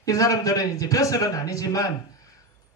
이 사람들은 이제 벼슬은 아니지만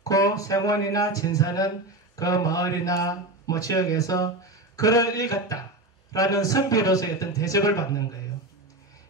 그 세권이나 진사는 그 마을이나 뭐 지역에서 글을 읽었다라는 선비로서의 어떤 대접을 받는 거예요.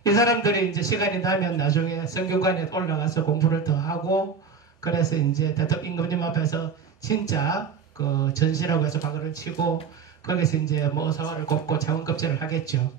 이 사람들이 이제 시간이 나면 나중에 성균관에 올라가서 공부를 더 하고 그래서 이제 대통령 임금님 앞에서 진짜 그 전시라고 해서 박을을 치고 거기서 이제 뭐 의사화를 꼽고 자원급제를 하겠죠.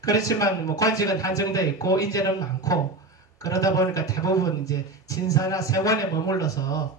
그렇지만 뭐 관직은 한정되어 있고 인재는 많고 그러다 보니까 대부분 이제 진사나 세관에 머물러서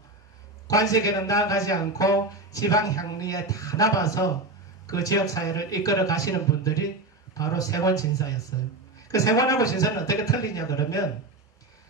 관직에는 나아가지 않고 지방 향리에 다 남아서 그 지역 사회를 이끌어 가시는 분들이 바로 세관 진사였어요. 그 세관하고 진사는 어떻게 틀리냐 그러면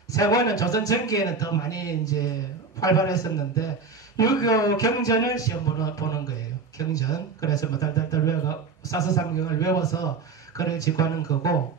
세관은 조선 전기에는 더 많이 이제 활발했었는데 유교 경전을 시험 보는 거예요. 경전. 그래서 뭐 달달달 외워 사서삼경을 외워서 글을 직구하는 거고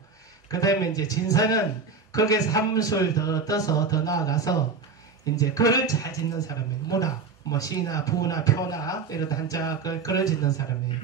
그 다음에 이제 진사는 거기에서 한술 더 떠서 더 나아가서 이제 글을 잘 짓는 사람이에요. 문학, 뭐 시나 부나 표나 이런 한자 글을 짓는 사람이에요.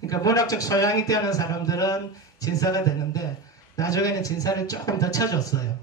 그러니까 문학적 소양이 뛰어난 사람들은 진사가 되는데 나중에는 진사를 조금 더 쳐줬어요.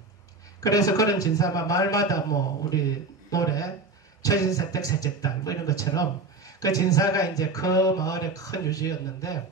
그래서 그런 진사만 마을마다 뭐 우리 노래 최진사댁 셋째 딸 뭐 이런 것처럼 그 진사가 이제 그 마을의 큰 유지였는데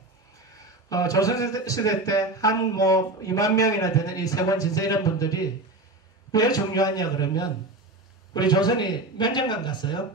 조선시대 때 한 뭐 2만 명이나 되는 이 세관 진사 이런 분들이 왜 중요하냐 그러면 우리 조선이 몇 년간 갔어요?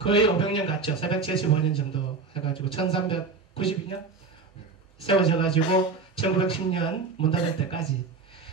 거의 500년 갔죠. 475년 정도 해가지고 1392년? 세워져가지고 1910년 문 닫을 때까지.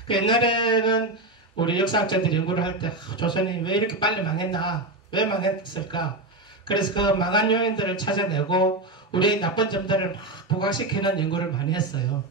그 옛날에는 우리 역사학자들이 연구를 할 때 조선이 왜 이렇게 빨리 망했나, 왜 망했을까. 그래서 그 망한 요인들을 찾아내고 우리의 나쁜 점들을 막 부각시키는 연구를 많이 했어요.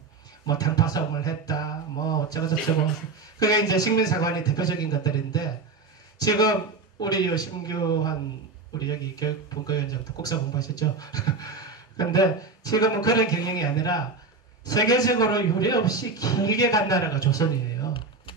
뭐 당파싸움을 했다, 뭐 어쩌고저쩌고. 그게 이제 식민사관이 대표적인 것들인데, 지금 우리 신규한 우리 여기 교육분과위원장도 국사 공부하셨죠? 근데 지금은 그런 경영이 아니라 세계적으로 유례 없이 길게 간 나라가 조선이에요.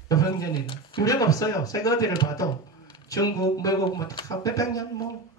평년에는 유례가 없어요. 세계 어디를 봐도 중국, 미국 뭐 다 몇백 년 뭐.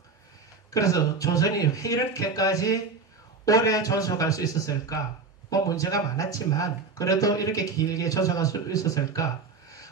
그래서 조선이 왜 이렇게까지 오래 존속할 수 있었을까? 뭐 문제가 많았지만 그래도 이렇게 길게 존속할 수 있었을까?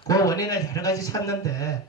그 원인을 여러 가지 찾는데,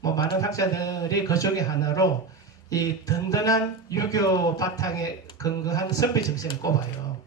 뭐 많은 학자들이 그 중에 하나로 이 든든한 유교 바탕에 근거한 선비 정신을 꼽아요.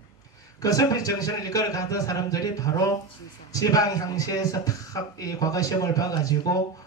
그 선비 정신을 이끌어 가던 사람들이 바로 지방 향시에서 탁 이 과거 시험을 봐가지고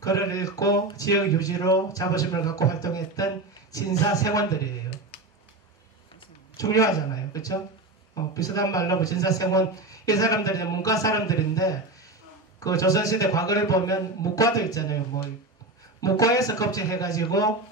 글을 읽고 지역 유지로 자부심을 갖고 활동했던 진사 생원들이에요. 중요하잖아요, 그렇죠? 비슷한 말로 뭐 진사 생원, 이 사람들이 문과 사람들인데, 그 조선시대 과거를 보면 문과도 있잖아요. 뭐 문과에서 겁제해가지고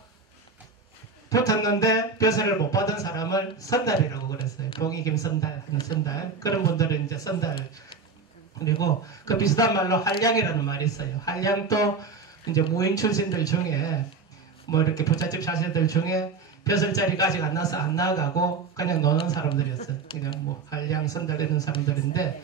붙었는데 벼슬을 못 받은 사람을 선달이라고 그랬어요. 봉이 김선달 하는 선달. 그런 분들은 이제 선달. 그리고 그 비슷한 말로 한량이라는 말이 있어요. 한량도 이제 무인 출신들 중에 뭐 이렇게 부잣집 자식들 중에 벼슬자리가 아직 안 나서 안 나가고 그냥 노는 사람들이었어요. 그냥 뭐 한량 선달 이런 사람들인데,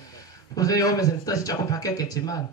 요새 오면서 뜻이 조금 바뀌었겠지만,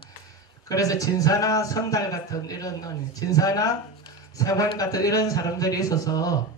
그래서 진사나 선달 같은 이런, 진사나 세관 같은 이런 사람들이 있어서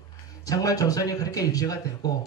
정말 조선이 그렇게 유지가 되고,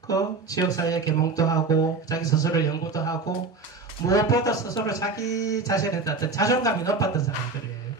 그 지역사회 개몽도 하고 자기 스스로 연구도 하고 무엇보다 스스로 자기 자신에 대한 자존감이 높았던 사람들이에요.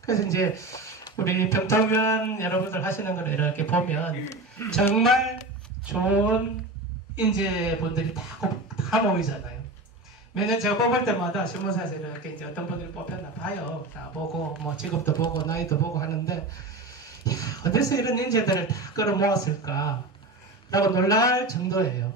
그래서 이제 우리 평통위원 여러분들 하시는 걸 이렇게 보면 정말 좋은 인재분들이 다 모이잖아요. 매년 제가 뽑을 때마다 신문사에서 이렇게 이제 어떤 분들이 뽑혔나 봐요. 다 보고 뭐 직업도 보고 나이도 보고 하는데, 야, 어디서 이런 인재들을 다 끌어모았을까 라고 놀랄 정도예요.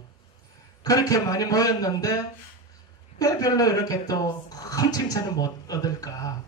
그렇게 많이 모였는데 왜 별로 이렇게 또 큰 칭찬을 못 얻을까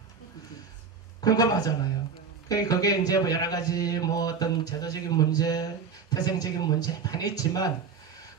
궁금하잖아요. 그게 이제 뭐 여러 가지 뭐 어떤 제도적인 문제, 태생적인 문제 많이 있지만,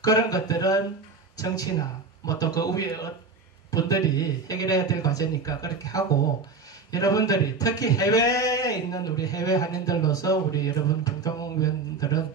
그런 것들은 정치나 뭐 또 그 위에 분들이 해결해야 될 과제니까 그렇게 하고, 여러분들이 특히 해외에 있는 우리 해외 한인들로서 우리 여러분 평통위원들은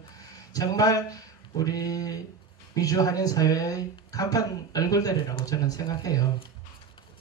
정말 우리 미주 한인 사회의 간판 얼굴들이라고 저는 생각해요.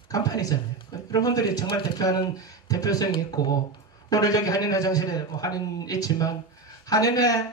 간판이잖아요. 여러분들이 정말 대표하는 대표성이 있고, 오늘 여기 한인회장실에 뭐 한인 있지만 한인회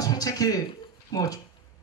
솔직히 뭐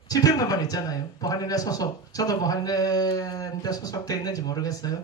집행부만 있잖아요. 뭐 한인회 소속, 저도 뭐 한인회 소속돼 있는지 모르겠어요.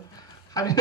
한인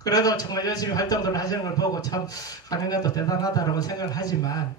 그래도 정말 열심히 활동들을 하시는 걸 보고 참 한인회도 대단하다라고 생각을 하지만,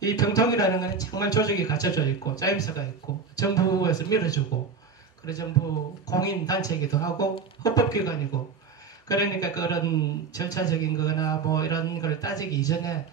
이 병통이라는 건 정말 조직이 갖춰져 있고 짜임새가 있고 정부에서 밀어주고, 그래 정부 공인 단체이기도 하고 헌법기관이고, 그러니까 그런 절차적인 거나 뭐 이런 걸 따지기 이전에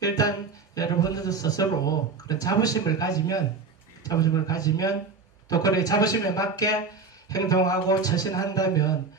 일단 여러분들 스스로 그런 자부심을 가지면 또 그래 자부심에 맞게 행동하고 처신한다면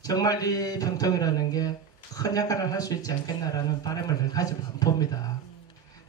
정말 이 병통이라는 게 큰 역할을 할 수 있지 않겠나라는 바람을 늘 가지고 봅니다.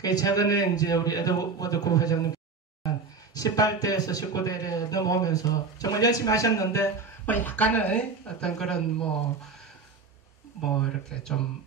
최근에 이제 우리 에드워드 구 회장님 18대에서 19대에 넘어오면서 정말 열심히 하셨는데, 뭐 약간은 어떤 그런 뭐 이렇게 좀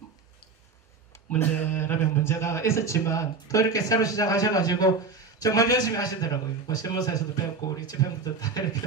문제라면 문제가 있었지만, 또 이렇게 새로 시작하셔가지고 정말 열심히 하시더라고요. 뭐 신문사에서도 뵙고 우리 집행부도 다 이렇게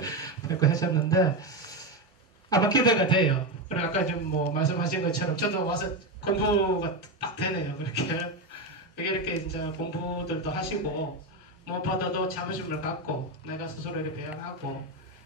뵙고 하셨는데, 아마 기대가 돼요. 그리고 아까 좀 뭐 말씀하신 것처럼 저도 와서 공부가 딱 되네요. 그렇게 이렇게 이제 공부들도 하시고, 무엇보다도 자부심을 갖고 내가 스스로 이렇게 배양하고,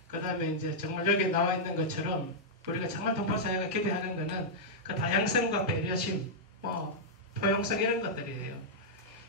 그 다음에 이제 정말 여기 나와 있는 것처럼 우리가 정말 동포사회가 기대하는 거는 그 다양성과 배려심, 뭐 포용성 이런 것들이에요.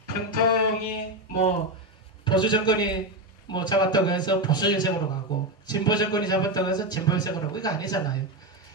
평통이 뭐 보수 정권이 뭐 잡았다고 해서 보수 일색으로 가고, 진보 정권이 잡았다고 해서 진보 일색으로 가고, 이거 아니잖아요.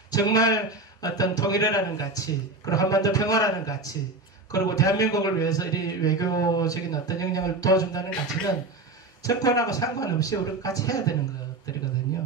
정말 어떤 통일이라는 가치, 그리고 한반도 평화라는 가치, 그리고 대한민국을 위해서 이 외교적인 어떤 역량을 도와준다는 가치는 정권하고 상관없이 우리가 같이 해야 되는 것들이거든요.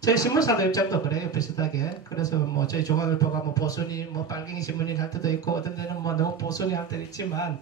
저희 신문사도 입장도 그래요, 비슷하게. 그래서 뭐 저희 중앙일보가 뭐 보수니 뭐 빨갱이 신문이 할 때도 있고 어떤 데는 뭐 너무 보수니 할 때도 있지만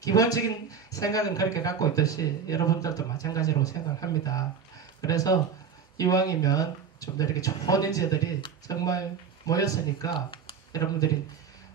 기본적인 생각은 그렇게 갖고 있듯이 여러분들도 마찬가지로 생각을 합니다. 그래서 이왕이면 좀 더 이렇게 좋은 인재들이 정말 모였으니까 여러분들이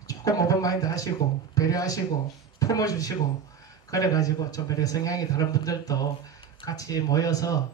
조금 오픈마인드 하시고 배려하시고 품어주시고 그래가지고 좀 이렇게 성향이 다른 분들도 같이 모여서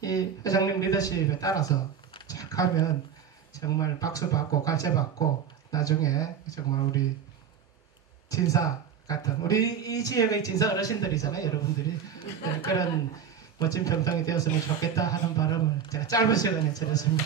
이 회장님 리더십에 따라서 착 하면 정말 박수 받고 갈채 받고 나중에 정말 우리 진사 같은 우리 이 지역의 진사 어르신들이잖아요, 여러분들이. 네, 그런 멋진 평통이 되었으면 좋겠다 하는 바람을 제가 짧은 시간에 전했습니다.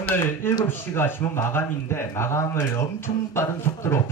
오늘 7시가 신문 마감인데 마감을 엄청 빠른 속도로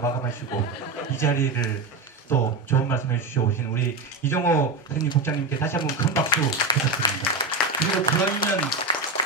마감하시고 이 자리를 또 좋은 말씀 해주시오 오신 우리 이종호 선임 국장님께 다시 한번 큰 박수 부탁드립니다. 그리고 그러면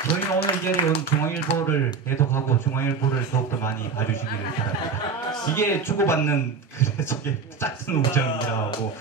저희는 오늘 이 자리에 온 중앙일보를 애독하고 중앙일보를 더욱더 많이 봐주시기를 바랍니다. 이게 주고받는 저게 짝퉁 우정이라고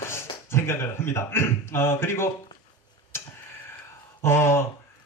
생각을 합니다. 그리고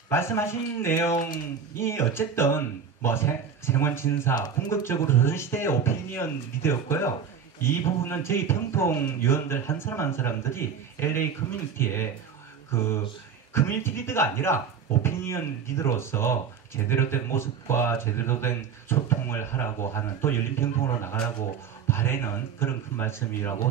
말씀하신 내용이 어쨌든 뭐 생원 진사 궁극적으로 조선시대의 오피니언 리더였고요. 이 부분은 저희 평통 위원들 한 사람 한 사람들이 LA 커뮤니티에 그 커뮤니티 리더가 아니라 오피니언 리더로서 제대로 된 모습과 제대로 된 소통을 하라고 하는 또 열린 평통으로 나가라고 바라는 그런 큰 말씀이라고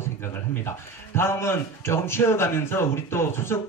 생각을 합니다. 다음은 조금 쉬어가면서 우리 또 수석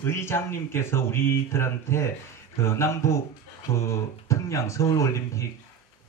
부의장님께서 우리들한테 그 남북 그 평양 서울올림픽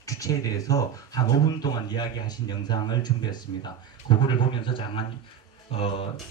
주최에 대해서 한 5분 동안 이야기하신 영상을 준비했습니다. 그거를 보면서 장한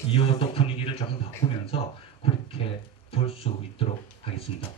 이후 또 분위기를 조금 바꾸면서 그렇게 볼 수 있도록 하겠습니다.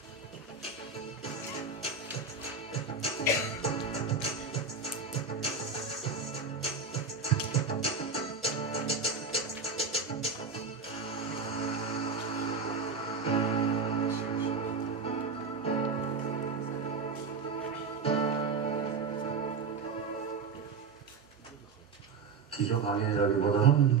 기조 강연이라기보다는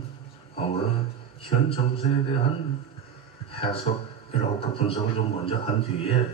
오늘 현 정세에 대한 해석이라고 그 분석을 좀 먼저 한 뒤에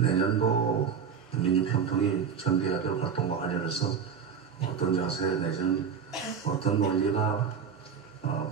내년도 민주평통이 전개해야 될 활동과 관련해서 어떤 자세 내지는 어떤 논리가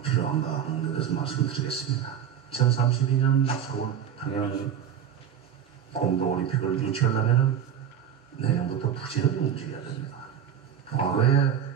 필요한가 하는 데 대해서 말씀드리겠습니다. 2032년 서울 평양 공동올림픽을 유치하려면 내년부터 부지런히 움직여야 됩니다. 과거에는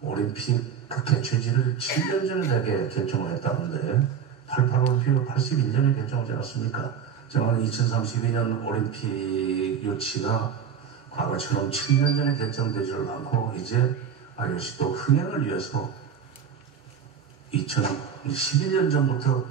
올림픽 그 개최지를 7년 전에 되게 결정을 했다는데 88올림픽을 81년에 결정하지 않았습니까? 저는 2032년 올림픽 유치가 과거처럼 7년 전에 결정되지를 않고 이제 IOC도 흥행을 위해서 2011년 전부터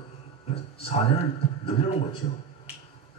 4년을 늘려놓은 거죠.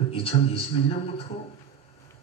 2021년부터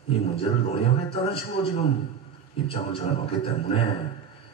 이 문제를 논의하겠다는 식으로 지금 입장을 정해놓기 때문에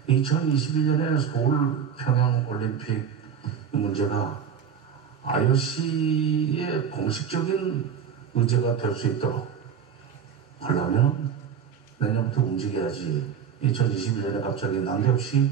2021년에 서울 평양 올림픽 문제가 IOC의 공식적인 의제가 될 수 있도록 하려면 내년부터 움직여야지. 2021년에 갑자기 난데없이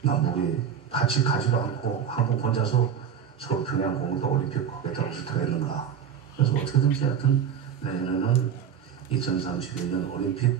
남북이 같이 가지도 않고 한국 혼자서 서울 평양 공동 올림픽 하겠다고 주장했는가. 그래서 어떻게든지 하여튼 내년에는 2031년 올림픽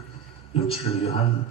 유치를 위한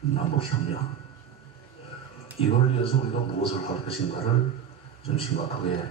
남북협력, 이걸 위해서 우리가 무엇을 할 것인가를 좀 심각하게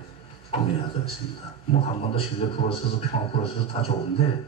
고민해야 되겠습니다. 뭐 한반도 신뢰 프로세스, 평화 프로세스 다 좋은데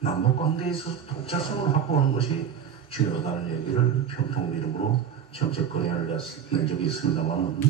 남북관계에 있어서 독자성을 확보하는 것이 중요하다는 얘기를 평통 이름으로 정책 건의를 낸 적이 있습니다만,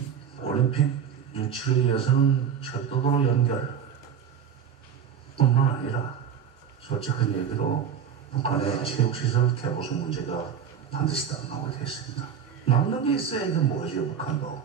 올림픽 유치를 위해서는 철도로 연결 뿐만 아니라 솔직한 얘기로 북한의 체육시설 개보수 문제가 반드시 나오게 되었습니다. 남는 게 있어야 이게 뭐죠, 북한도.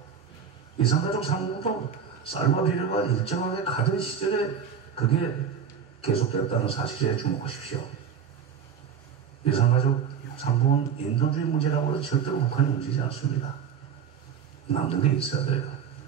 이산가족 상국도 쌀과 비료가 일정하게 가던 시절에 그게 계속됐다는 사실에 주목하십시오. 여성가족 상봉은 인도주의 문제라고 해서 절대로 북한이 움직이지 않습니다. 남는 게 있어야 돼요.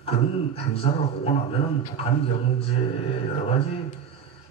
그런 행사를 하고 나면은 북한 경제 여러 가지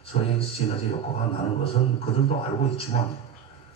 소위 시너지 효과가 나는 것은 그들도 알고 있지만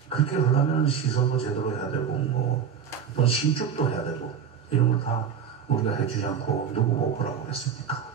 그렇게 하려면 시설도 제대로 해야 되고 또 신축도 해야 되고 이런 걸 다 우리가 해주지 않고 누구 보고라고 했습니까?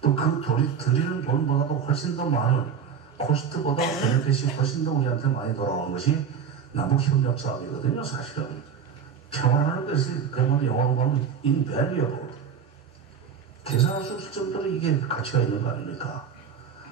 또 그 드리는 돈보다도 훨씬 더 많은 코스트보다 베네핏이 훨씬 더 우리한테 많이 돌아오는 것이 남북협력 싸움이거든요. 사실은 평화라는 것이 그러면 영어로 보면 invaluable 계산할 수 없을 정도로 이게 가치가 있는 거 아닙니까?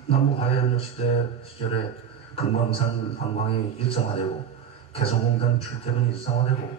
남북 화해협력 시절에 금강산 관광이 일상화되고 개성공단 출퇴근이 일상화되고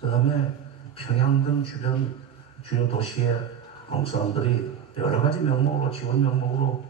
그 다음에 평양 등 주변 주요 도시의 한국 사람들이 여러 가지 명목으로 지원 명목으로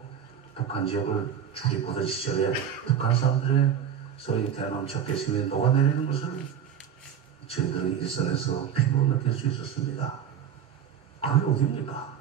북한 지역을 출입하던 시절에 북한 사람들의 소위 대남적 개심에 녹아내리는 것을 저희들은 일선에서 피부로 느낄 수 있었습니다. 그게 어디입니까?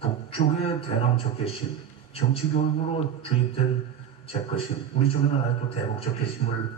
북쪽의 대남적 개심, 정치교육으로 주입된 제거심, 우리 쪽에는 아직도 대북적 개심을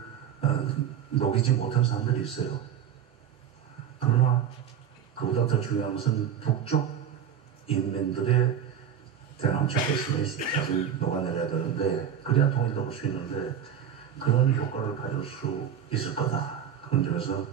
녹이지 못한 사람들이 있어요. 그러나 그보다 더 중요한 것은 북쪽 인민들의 대남적 개심에 사실 녹아내려야 되는데 그래야 통일도 볼 수 있는데 그런 효과를 가질 수 있을 거다. 그런 점에서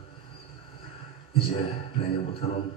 이제 내년부터는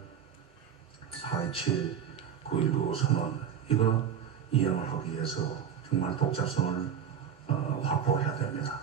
4.27, 9.19 선언 이거 이행을 하기 위해서 정말 독자성을 확보해야 됩니다.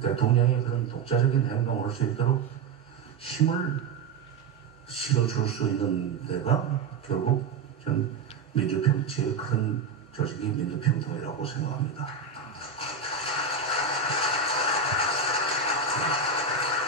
대통령이 그런 독자적인 행동을 할 수 있도록 힘을 실어줄 수 있는 데가 결국 전 제일 큰 조직이 민주평통이라고 생각합니다.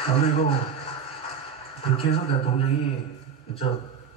그리고 그렇게 해서 대통령이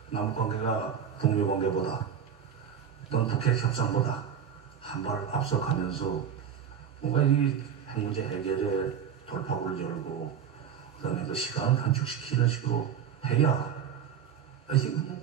남북관계가 북미관계보다 또는 북핵 협상보다 한 발 앞서가면서 뭔가 이 핵 문제 해결에 돌파구를 열고 그다음에 그 시간을 단축시키는 식으로 해야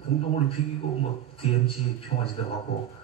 공동올림픽이고 DMZ 평화지대 갖고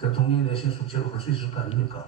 대통령이 내신 숙제를 할 수 있을 거 아닙니까?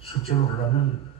숙제를 하려면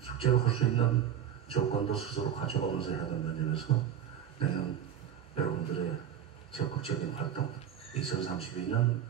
숙제를 할 수 있는 조건도 스스로 가져가면서 해야 된다는 점에서 내년 여러분들의 적극적인 활동 2032년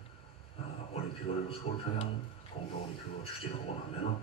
올림픽을 서울평양 공동올림픽으로 추진하고 나면은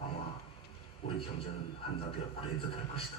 아마 우리 경제는 한 단계 업그레이드 될 것이다.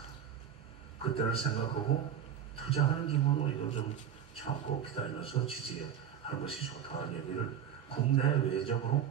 그때를 생각하고 투자하는 기분으로 이걸 좀 참고 기다리면서 지지하는 것이 좋다는 얘기를 국내 외적으로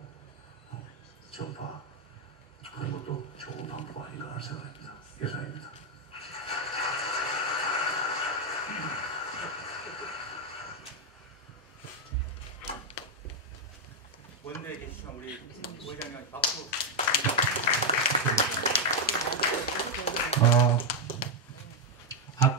전파하는 것도 좋은 방법 아닌가 하는 생각입니다. 이상입니다. 원내에 계시면 우리 오 회장님 박수.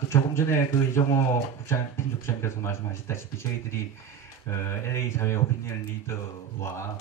조금 전에 그 이정호 편집부장님께서 말씀하셨다시피 저희들이 LA 사회 오피니언 리더와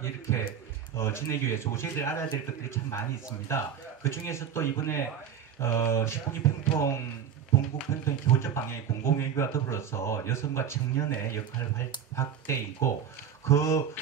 이렇게 지내기 위해서 저희들이 알아야 될 것들이 참 많이 있습니다. 그 중에서 또 이번에 19기 평통 본국 평통 교적 방향의 공공외교와 더불어서 여성과 청년의 역할 확대이고 그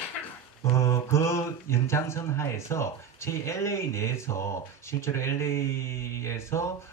연장선 하에서 저희 LA 내에서 실제로 LA에서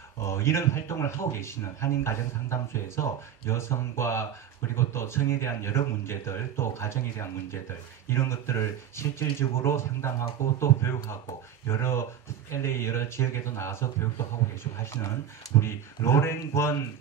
이런 활동을 하고 계시는 한인가정상담소에서 여성과 그리고 또 성에 대한 여러 문제들 또 가정에 대한 문제들 이런 것들을 실질적으로 상담하고 또 교육하고 여러 LA 여러 지역에도 나와서 교육도 하고 계시고 하시는 우리 로렌권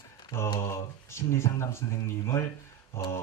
심리상담 선생님을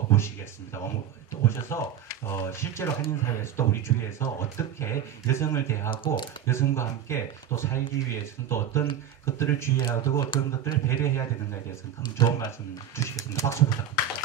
모시겠습니다. 오셔서 실제로 한인사회에서도 우리 주위에서 어떻게 여성을 대하고 여성과 함께 또 살기 위해서는 또 어떤 것들을 주의해야 되고 어떤 것들을 배려해야 되는가에 대해서 한번 좋은 말씀 주시겠습니다. 박수 부탁드립니다.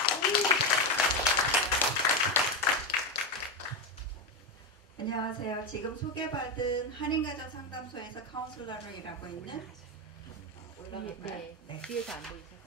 안녕하세요. 지금 소개받은 한인가정상담소에서 카운슬러로 일하고 있는 뒤에서 안 보이세요?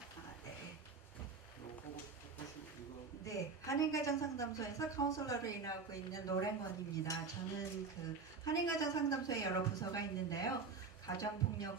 네, 한인가정상담소에서 카운슬러로 일하고 있는 노랭원입니다. 저는 그 한인가정상담소에 여러 부서가 있는데요. 가정폭력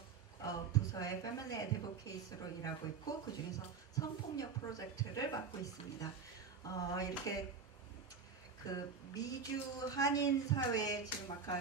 부서의 패밀리 애드보케이스로 일하고 있고 그 중에서 성폭력 프로젝트를 맡고 있습니다. 이렇게 그 미주 한인 사회에 지금 아까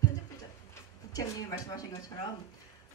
편집국장님이 말씀하신 것처럼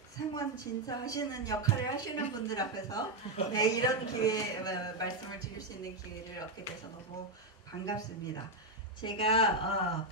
생원 진사하시는 역할을 하시는 분들 앞에서 네, 이런 기회 말씀을 드릴 수 있는 기회를 얻게 돼서 너무 반갑습니다. 제가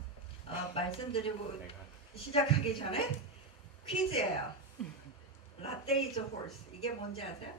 말씀드리고 시작하기 전에 퀴즈예요. 라떼 is a horse. 이게 뭔지 아세요?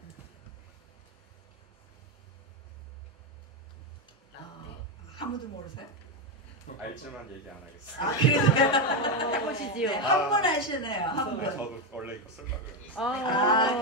아무도 모르세요? 알지만 얘기 안 하겠어요. 아 그래요? 해보시지요. 네, 한 분 하시네요. 한 분. 저도 원래 이거 쓰려고요.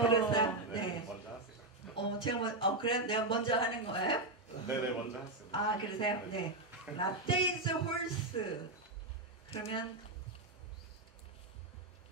그러세요? 네. 먼저 하세요. 제가 그래 내가 먼저 하는 거예요? 네네 먼저 하세요. 아 그러세요? 네. 라떼 is a horse. 그러면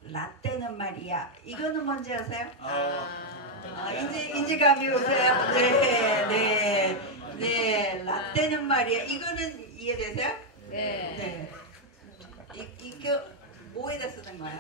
라떼는 말이야. 이거는 뭔지 아세요? 인지감이 오세요? 네. 라떼는 말이야. 이거는 이해되세요? 네. 이거 뭐에다 쓰는 거예요?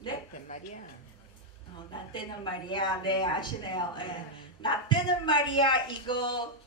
네? 말이야. 라떼는 말이야. 네, 아시네요. 네. 라떼는 말이야. 이거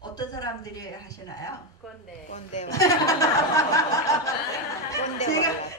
어떤 사람들이 하시나요? 꼰대.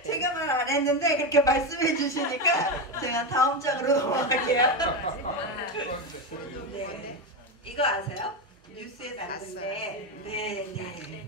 제가 말 안 했는데 그렇게 말씀해 주시니까 제가 다음 장으로 넘어갈게요. 네. 이거 아세요? 뉴스에 났는데 네.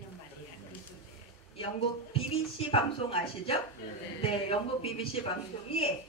영국 BBC 방송 아시죠? 네, 영국 BBC 방송이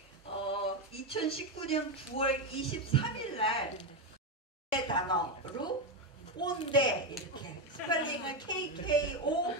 2019년 9월 23일 날 단어로 꼰대 이렇게 스펠링을 KKONDAE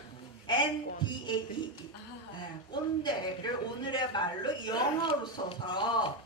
꼰대를 오늘의 말로 영어로 써서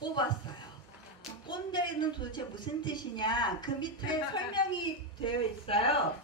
뽑았어요. 꼰대는 도대체 무슨 뜻이냐? 그 밑에 설명이 되어 있어요.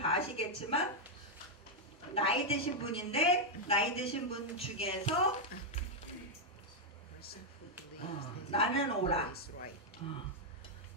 다 아시겠지만 나이 드신 분인데 나이 드신 분 중에서 나는 옳아.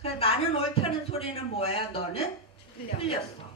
그래, 나는 옳다는 소리는 뭐예요? 너는 틀렸어.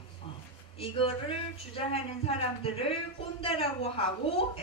이거를 주장하는 사람들을 꼰대라고 하고,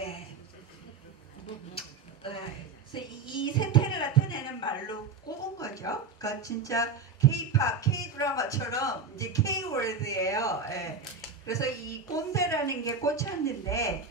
그래서 이 세태를 나타내는 말로 꼽은 거죠. 그러니까 진짜 K-팝, K-드라마처럼 이제 K-월드예요. 그래서 이 꼰대라는 게 꽂혔는데,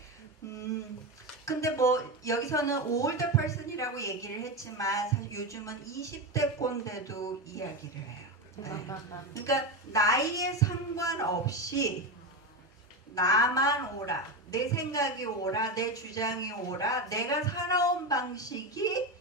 근데 뭐 여기서는 older person이라고 얘기를 했지만 사실 요즘은 20대 꼰대도 이야기를 해요. 그러니까 나이에 상관없이 나만 옳아, 내 생각이 옳아, 내 주장이 옳아, 내가 살아온 방식이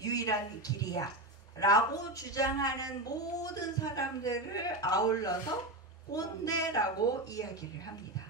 유일한 길이야 라고 주장하는 모든 사람들을 아울러서 꼰대라고 이야기를 합니다.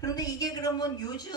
그런데 이게 그러면 요즘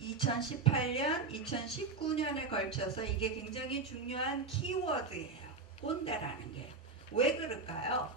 2018년, 2019년에 걸쳐서 이게 굉장히 중요한 키워드예요. 꼰대라는 게. 왜 그럴까요?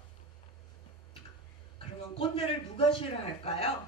그러면 꼰대를 누가 싫어할까요?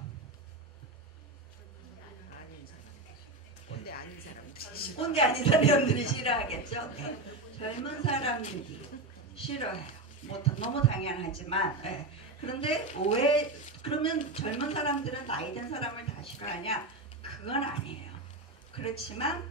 꼰대 아닌 사람. 꼰대 아닌 사람들이 싫어하겠죠. 네. 젊은 사람들이 싫어해요. 뭐 너무 당연하지만. 그런데 왜 그러면 젊은 사람들은 나이 든 사람을 다 싫어하냐? 그건 아니에요. 그렇지만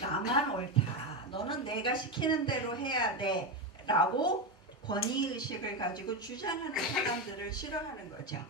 나만 옳다. 너는 내가 시키는 대로 해야 돼. 라고 권위의식을 가지고 주장하는 사람들을 싫어하는 거죠.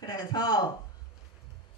그래서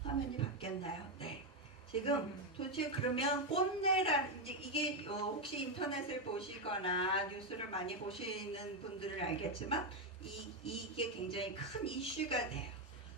화면이 바뀌었나요? 네. 지금 도대체 그러면 꼰대란 이게 혹시 인터넷을 보시거나 뉴스를 많이 보시는 분들은 알겠지만 이게 굉장히 큰 이슈가 돼요.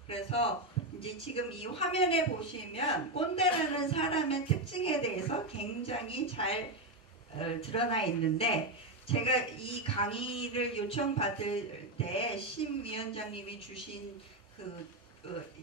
그래서 이제 지금 이 화면에 보시면 꼰대라는 사람의 특징에 대해서 굉장히 잘 드러나 있는데 제가 이 강의를 요청받을 때 심 위원장님이 주신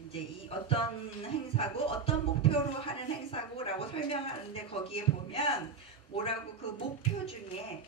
이제 이 어떤 행사고 어떤 목표로 하는 행사고라고 설명하는데 거기에 보면 뭐라고 그 목표 중에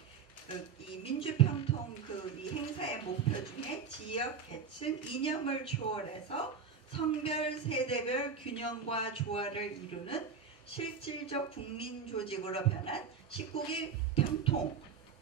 이 민주평통 이 행사의 목표 중에 지역, 계층, 이념을 초월해서 성별, 세대별 균형과 조화를 이루는 실질적 국민 조직으로 변한 19기 평통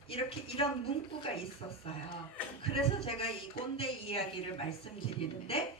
이런 문구가 있었어요. 그래서 제가 이 꼰대 이야기를 말씀드리는데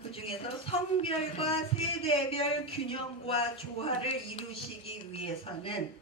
그 중에서 성별과 세대별 균형과 조화를 이루시기 위해서는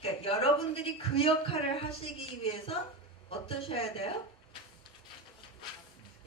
그러니까 여러분들이 그 역할을 하시기 위해서 어떠셔야 돼요?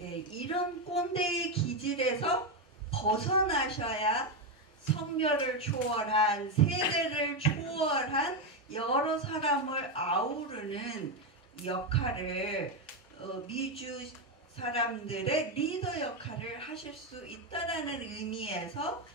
이런 꼰대의 기질에서 벗어나셔야 성별을 초월한, 세대를 초월한 여러 사람을 아우르는 역할을 미주 사람들의 리더 역할을 하실 수 있다라는 의미에서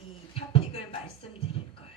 이 토픽을 말씀드릴 거예요.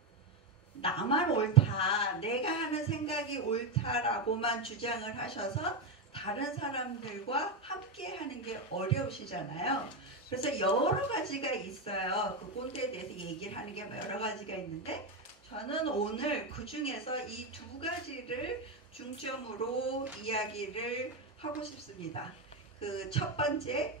나만 옳다, 내가 하는 생각이 옳다라고만 주장을 하셔서 다른 사람들과 함께 하는 게 어려우시잖아요. 그래서 여러 가지가 있어요. 그 꼰대에 대해서 얘기를 하는 게 여러 가지가 있는데 저는 오늘 그 중에서 이 두 가지를 중점으로 이야기를 하고 싶습니다. 그 첫 번째,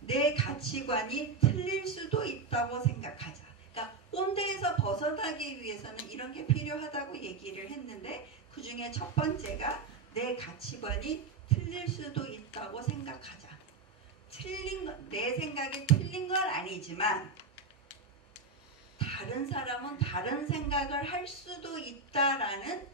내 가치관이 틀릴 수도 있다고 생각하자. 그러니까 꼰대에서 벗어나기 위해서는 이런 게 필요하다고 얘기를 했는데 그 중에 첫 번째가 내 가치관이 틀릴 수도 있다고 생각하자. 내 생각이 틀린 건 아니지만 다른 사람은 다른 생각을 할 수도 있다라는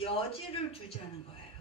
여지를 두자는 거예요.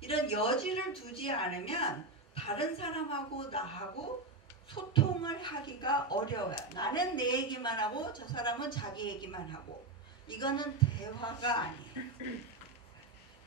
이런 여지를 두지 않으면 다른 사람하고 나하고 소통을 하기가 어려워요. 나는 내 얘기만 하고 저 사람은 자기 얘기만 하고 이거는 대화가 아니에요.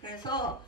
그래서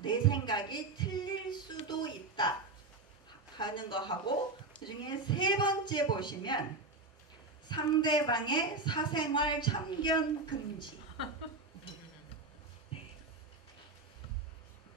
내 생각이 틀릴 수도 있다 하는 거 하고 그중에 세 번째 보시면 상대방의 사생활 참견 금지. 네.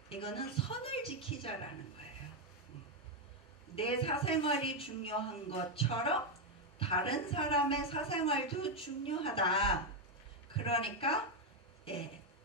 이거는 선을 지키자라는 거예요. 내 사생활이 중요한 것처럼 다른 사람의 사생활도 중요하다. 그러니까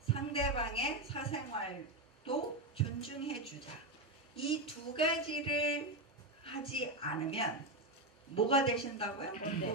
상대방의 사생활도 존중해주자. 이 두 가지를 하지 않으면 뭐가 되신다고요? 꼰대.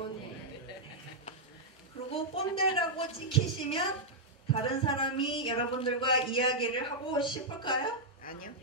그리고 꼰대라고 찍히시면 다른 사람이 여러분들과 이야기를 하고 싶을까요? 아니요.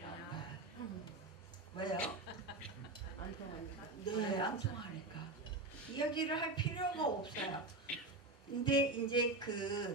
왜요? 안 통하니까. 네, 안 통하니까. 이야기를 할 필요가 없어요. 근데 이제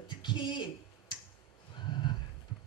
특히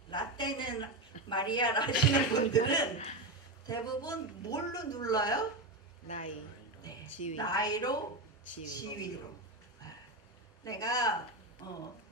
라떼는 마리아라 하시는 분들은 대부분 뭘로 눌러요? 나이. 네. 지위. 나이로, 지위로. 내가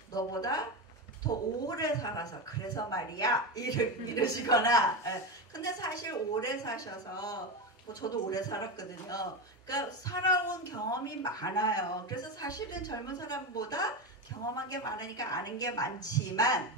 너보다 더 오래 살아서 그래서 말이야 이러시거나. 근데 사실 오래 사셔서 저도 오래 살았거든요. 그러니까 살아온 경험이 많아요. 그래서 사실은 젊은 사람보다 경험한 게 많으니까 아는 게 많지만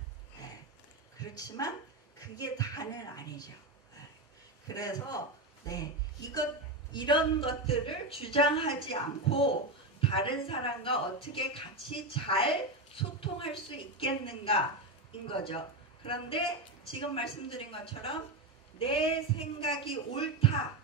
그렇지만 그게 다는 아니죠. 그래서 이런 것들을 주장하지 않고 다른 사람과 어떻게 같이 잘 소통할 수 있겠는가인 거죠. 그런데 지금 말씀드린 것처럼 내 생각이 옳다,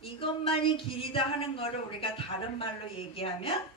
이것만이 길이다 하는 거를 우리가 다른 말로 얘기하면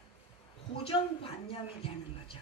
고정관념이 되는 거죠.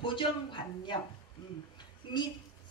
고정관념.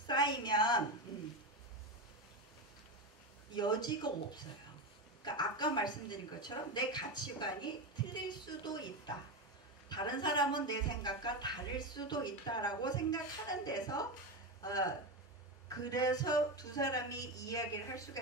쌓이면 여지가 없어요. 그러니까 아까 말씀드린 것처럼 내 가치관이 틀릴 수도 있다. 다른 사람은 내 생각과 다를 수도 있다라고 생각하는 데서 그래서 두 사람이 이야기를 할 수가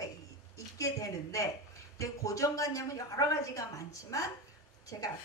있게 되는데, 근데 고정관념은 여러 가지가 많지만 제가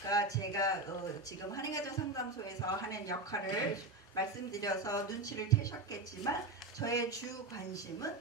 지금 한인가정 상담소에서 하는 역할을 말씀드려서 눈치를 채셨겠지만 저의 주 관심은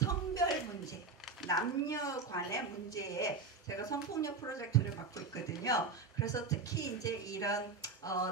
성별 문제, 남녀 간의 문제에 제가 성폭력 프로젝트를 맡고 있거든요. 그래서 특히 이제 이런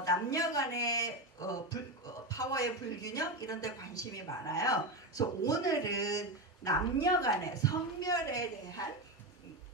남녀 간의 파워의 불균형 이런 데 관심이 많아요. 그래서 오늘은 남녀 간의 성별에 대한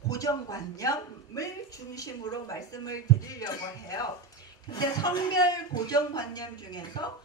고정관념을 중심으로 말씀을 드리려고 해요. 근데 성별 고정관념 중에서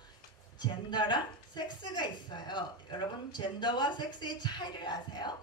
젠더랑 섹스가 있어요. 여러분 젠더와 섹스의 차이를 아세요?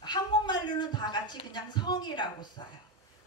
한국말로는 다 같이 그냥 성이라고 써요.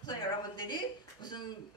그래서 여러분들이 무슨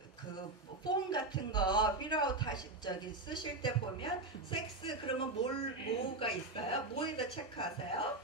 폼 같은 거 필아웃 하실 적이 쓰실 때 보면 섹스 그러면 뭐가 있어요? 뭐에다 체크하세요?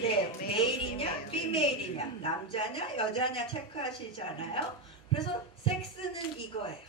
네, 메일이냐, 피메일이냐, 남자냐, 여자냐 체크하시잖아요. 그래서 섹스는 이거예요.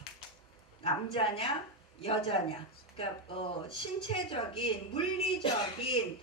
남자냐, 여자냐. 그러니까 신체적인, 물리적인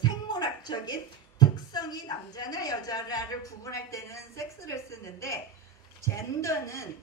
생물학적인 특성이 남자나 여자를 구분할 때는 섹스를 쓰는데 젠더는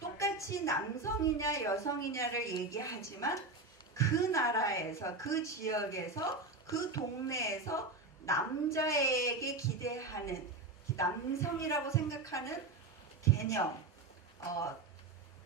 똑같이 남성이냐 여성이냐를 얘기하지만 그 나라에서 그 지역에서 그 동네에서 남자에게 기대하는 남성이라고 생각하는 개념,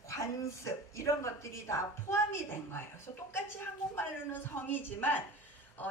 관습 이런 것들이 다 포함이 된 거예요. 그래서 똑같이 한국말로는 성이지만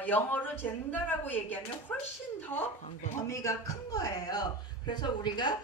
영어로 젠더라고 얘기하면 훨씬 더 범위가 큰 거예요. 그래서 우리가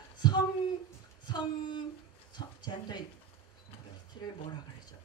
젠더를 뭐라 그러죠?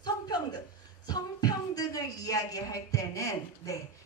성평등을 이야기할 때는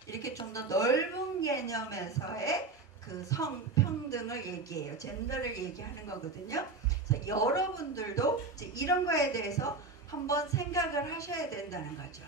이렇게 좀 더 넓은 개념에서의 그 성평등을 얘기해요. 젠더를 얘기하는 거거든요. 그래서 여러분들도 이제 이런 거에 대해서 한번 생각을 하셔야 된다는 거죠.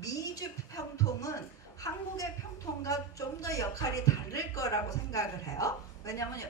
미주 평통은 한국의 평통과 좀 더 역할이 다를 거라고 생각을 해요. 왜냐하면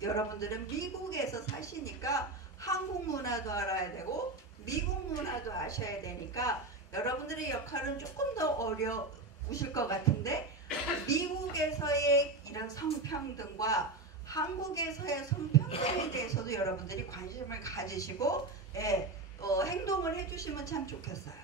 여러분들은 미국에서 사시니까 한국 문화도 알아야 되고 미국 문화도 아셔야 되니까 여러분들의 역할은 조금 더 어려우실 것 같은데 미국에서의 이런 성평등과 한국에서의 성평등에 대해서도 여러분들이 관심을 가지시고 행동을 해주시면 참 좋겠어요.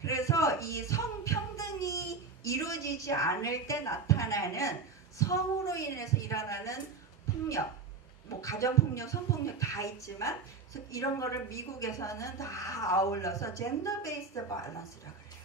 그래서 이 성평등이 이루어지지 않을 때 나타나는 성으로 인해서 일어나는 폭력, 뭐 가정폭력, 성폭력 다 있지만 이런 거를 미국에서는 다 아울러서 젠더 베이스드 바이런스라고 그래요.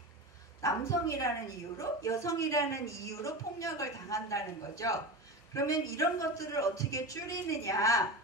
남성이라는 이유로 여성이라는 이유로 폭력을 당한다는 거죠. 그러면 이런 것들을 어떻게 줄이느냐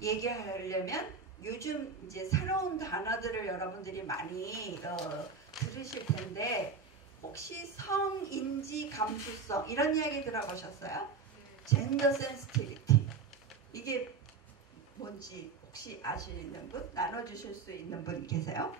얘기하려면 요즘 이제 새로운 단어들을 여러분들이 많이 들으실 텐데 혹시 성인지 감수성 이런 이야기 들어보셨어요? 젠더 센시티비티 이게 뭔지 혹시 아시는 분? 나눠주실 수 있는 분 계세요?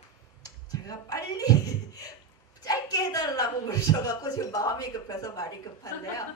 제가 빨리 짧게 해달라고 그러셔갖고 지금 마음이 급해서 말이 급한데요.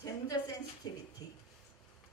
젠더 센시티비티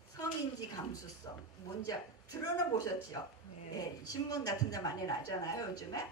성인지 감수성 뭔지 들어는 보셨죠? 신문 같은 데 많이 나잖아요 요즘에.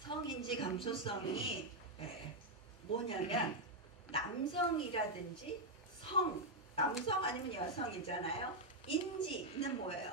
성인지 감수성이 뭐냐면 남성이라든지 남성 아니면 여성이잖아요. 인지는 뭐예요?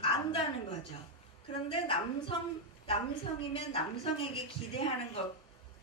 안다는 거죠. 그런데 남성이면 남성에게 기대하는 것,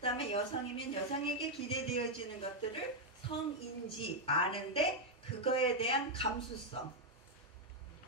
그 다음에 여성이면 여성에게 기대되어지는 것들을 성인지 아는데 그거에 대한 감수성.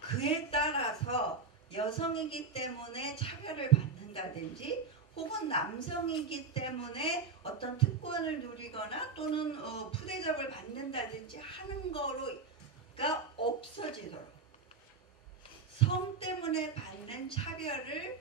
그에 따라서 여성이기 때문에 차별을 받는다든지 혹은 남성이기 때문에 어떤 특권을 누리거나 또는 푸대접을 받는다든지 하는 거가 없어지도록 성 때문에 받는 차별을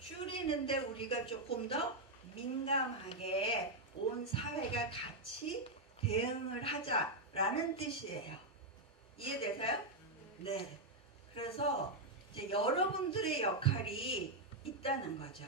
줄이는데 우리가 조금 더 민감하게 온 사회가 같이 대응을 하자라는 뜻이에요. 이해되세요? 네. 그래서 이제 여러분들의 역할이 있다는 거죠.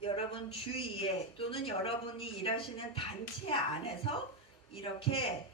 여러분 주위에 또는 여러분이 일하시는 단체 안에서 이렇게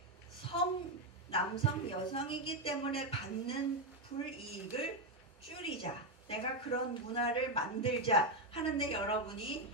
남성, 여성이기 때문에 받는 불이익을 줄이자. 내가 그런 문화를 만들자 하는데 여러분이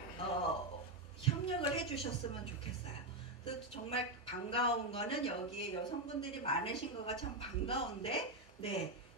협력을 해주셨으면 좋겠어요. 그래서 정말 반가운 거는 여기에 여성분들이 많으신 거가 참 반가운데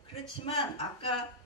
그렇지만 아까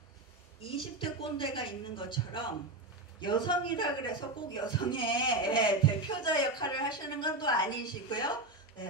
20대 꼰대가 있는 것처럼 여성이라 그래서 꼭 여성의 대표자 역할을 하시는 건 또 아니시고요.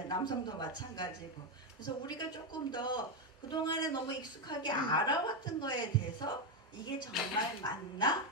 남성도 마찬가지고. 그래서 우리가 조금 더 그동안에 너무 익숙하게 알아왔던 거에 대해서 이게 정말 맞나?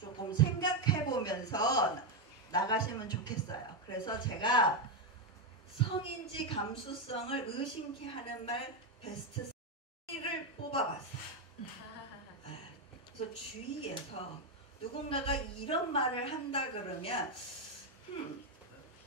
조금 생각해보면서 나가시면 좋겠어요. 그래서 제가 성인지 감수성을 의심케 하는 말 베스트 3를 뽑아봤어요. 그래서 주위에서 누군가가 이런 말을 한다 그러면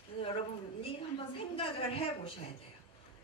그래서 여러분이 한번 생각을 해보셔야 돼요.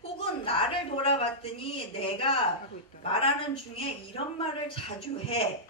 혹은 나를 돌아봤더니 내가 말하는 중에 이런 말을 자주 해.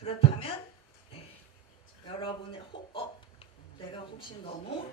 그렇다면 여러분의 내가 혹시 너무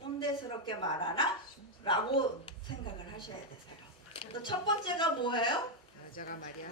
꼰대스럽게 말하나? 라고 생각을 하셔야 되세요. 첫 번째가 뭐예요? 여자가 말이야.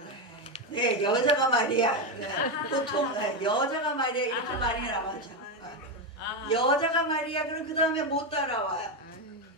네, 여자가 말이야. 네. 보통 네, 여자가 말이야 이렇게 많이 나가죠. 여자가 말이야. 그럼 그 다음에 못 따라와요.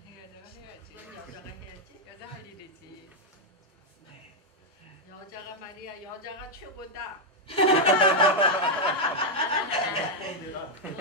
여자가 해야지. 여자 할 일이지. 여자가 말이야. 여자가 최고다.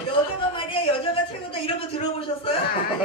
여자가 말이야. 여자가 최고다. 이런 거 들어보셨어요?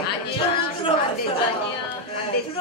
아니요. 저는 들어봤어요. 아니요.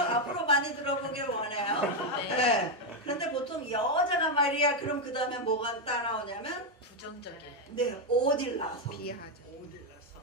앞으로 많이 들어보길 원해요. 네. 그런데 보통 여자가 말이야. 그럼 그 다음에 뭐가 따라오냐면 부정적이에요. 네, 어딜 나서. 비하하죠. 어딜 나서.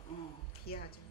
비하하죠.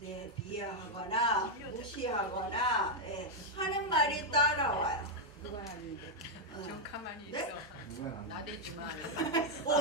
네, 비하하거나 무시하거나 하는 말이 따라와요. 누가 하는데? 좀 가만히 있어. 네? 나대지 마.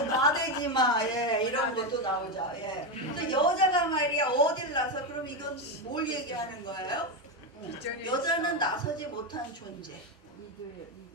나대지 마. 예, 이런 것도 나오죠. 예. 그래서 여자가 말이야 어딜 나서 그럼 이건 뭘 얘기하는 거예요? 여자는 나서지 못한 존재.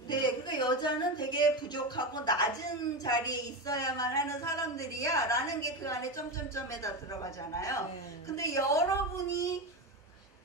네, 그러니까 여자는 되게 부족하고 낮은 자리에 있어야만 하는 사람들이야 라는 게 그 안에 점점점에다 들어가잖아요. 근데 여러분이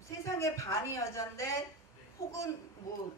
세상의 반이 여잔데 혹은 뭐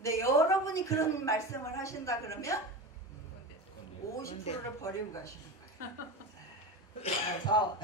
네, 여러분이 그런 말씀을 하신다 그러면 50%를 버리고 가시는 거예요. 그래서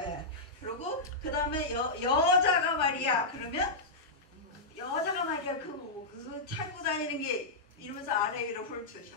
그리고 그 다음에 여자가 말이야 그러면 여자가 말이야 그거 찾고 다니는 게 이러면서 아래 위로 훑으셔.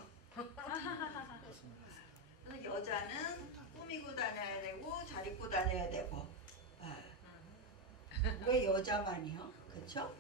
그래서 여자는 꾸미고 다녀야 되고 잘 입고 다녀야 되고 왜 여자만이요? 그렇죠?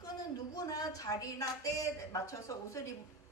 그거는 누구나 자리나 때에 맞춰서 옷을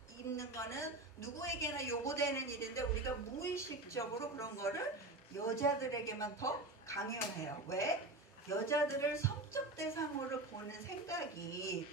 입는 거는 누구에게나 요구되는 일인데 우리가 무의식적으로 그런 거를 여자들에게만 더 강요해요. 왜? 여자들을 성적 대상으로 보는 생각이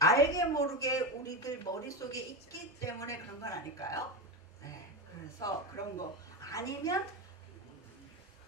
알게 모르게 우리들 머릿속에 있기 때문에 그런 건 아닐까요? 네, 그래서 그런 거 아니면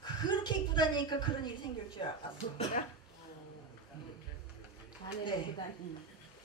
그렇게 입고 다니니까 그런 일이 생길 줄 알았어요.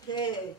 네,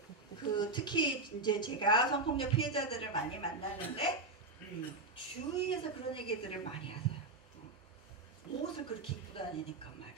특히 이제 제가 성폭력 피해자들을 많이 만나는데 주위에서 그런 얘기들을 많이 하세요. 옷을 그렇게 입고 다니니까 말이야.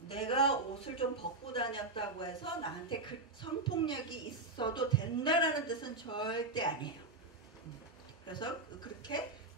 내가 옷을 좀 벗고 다녔다고 해서 나한테 그 성폭력이 있어도 된다라는 뜻은 절대 아니에요. 그래서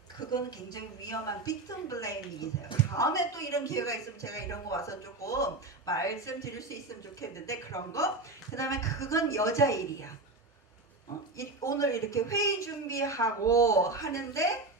그건 굉장히 위험한 빅tim 블레이밍이세요. 다음에 또 이런 기회가 있으면 제가 이런 거 와서 조금 말씀드릴 수 있으면 좋겠는데 그런 거. 그 다음에 그건 여자 일이야. 오늘 이렇게 회의 준비하고 하는데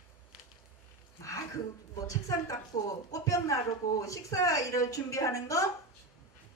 뭐 책상 닦고 꽃병 나르고 식사 이런 준비하는 건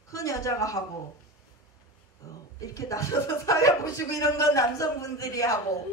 그건 여자가 하고 이렇게 나서서 사회 보시고 이런 건 남성분들이 하고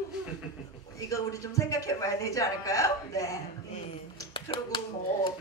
이거 우리 좀 생각해 봐야 되지 않을까요? 네. 그리고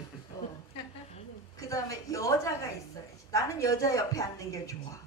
그 다음에 여자가 있어야지. 나는 여자 옆에 앉는 게 좋아.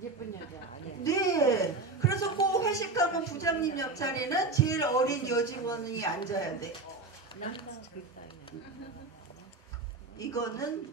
예쁜 여자. 네. 그래서 꼭 회식하면 부장님 옆자리는 제일 어린 여직원이 앉아야 돼. 이거는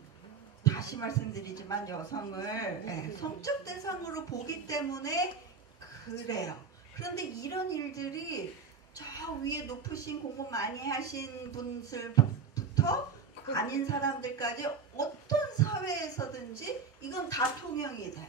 다시 말씀드리지만 여성을 성적 대상으로 보기 때문에 그래요. 그런데 이런 일들이 저 위에 높으신 공부 많이 하신 분들부터 아닌 사람들까지 어떤 사회에서든지 이건 다 통용이 돼요.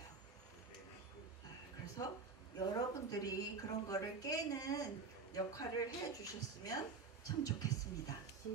그래서 여러분들이 그런 거를 깨는 역할을 해주셨으면 참 좋겠습니다. 네.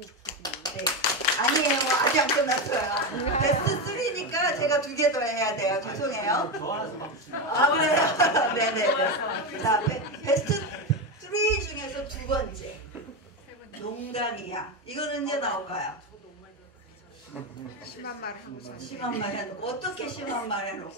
아니에요. 아직 안 끝났어요. 베스트 3니까 제가 2개 더 해야 돼요. 죄송해요. 그래요? 네네네. 자, 베스트 3 중에서 2번째. 농담이야. 이거는 이제 나올까요? 심한 말 하고 심한 말 해놓고 어떻게 심한 말 해놓고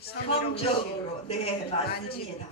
성적으로. 네, 맞습니다.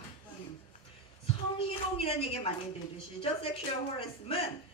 성희롱이라는 얘기 많이 들으시죠? 섹슈얼 허래스먼트.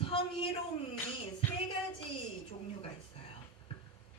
성희롱이 3가지 종류가 있어요.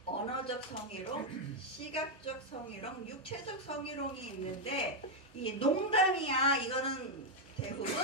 언어적 성희롱, 시각적 성희롱, 육체적 성희롱이 있는데 이 농담이야 이거는 대부분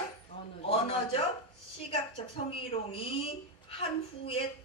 언어적, 시각적 성희롱이 한 후에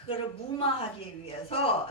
그거를 무마하기 위해서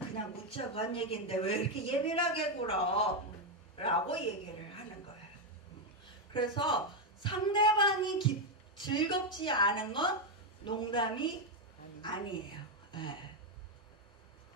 그냥 묻자고 한 얘기인데 왜 이렇게 예민하게 굴어? 라고 얘기를 하는 거예요. 그래서 상대방이 즐겁지 않은 건 농담이 아니에요.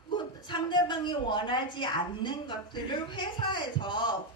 뭐 상대방이 원하지 않는 것들을 회사에서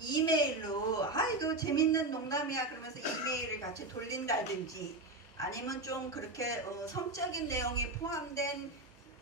이메일로 이거 재밌는 농담이야 그러면서 이메일을 같이 돌린다든지 아니면 좀 그렇게 성적인 내용이 포함된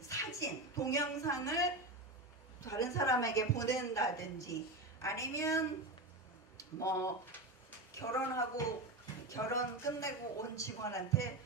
사진, 동영상을 다른 사람에게 보낸다든지 아니면 뭐 결혼하고 결혼 끝내고 온 직원한테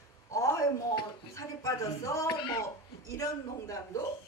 뭐 살이 빠졌어 뭐 이런 농담도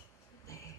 네.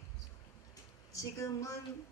지금은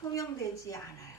통용되지 않아요.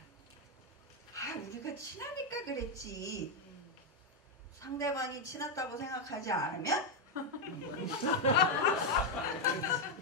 우리가 친하니까 그랬지. 상대방이 친하다고 생각하지 않으면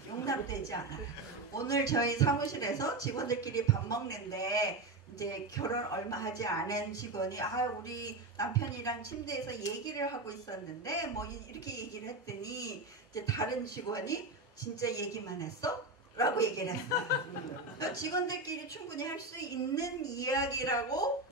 용납되지 않아요. 오늘 저희 사무실에서 직원들끼리 밥 먹는데 이제 결혼 얼마 하지 않은 직원이 우리 남편이랑 침대에서 얘기를 하고 있었는데 뭐 이렇게 얘기를 했더니 이제 다른 직원이 진짜 얘기만 했어? 라고 얘기를 했어요. 그러니까 직원들끼리 충분히 할 수 있는 이야기라고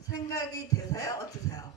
생각이 되세요? 어떠세요?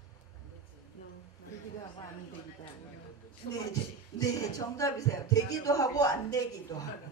되기도 하고 안 되기도 하고. 네, 정답이세요. 되기도 하고 안 되기도 하고.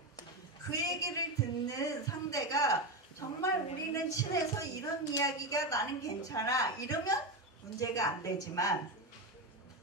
그 얘기를 듣는 상대가 정말 우리는 친해서 이런 이야기가 나는 괜찮아 이러면 문제가 안 되지만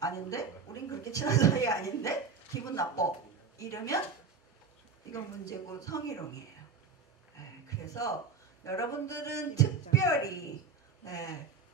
아닌데? 우린 그렇게 친한 사이 아닌데? 기분 나빠 이러면 이건 문제고 성희롱이에요. 네, 그래서 여러분들은 특별히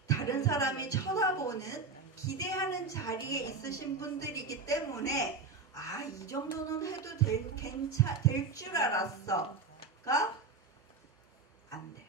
다른 사람이 쳐다보는 기대하는 자리에 있으신 분들이기 때문에 이 정도는 해도 될 줄 알았어가 안 돼요.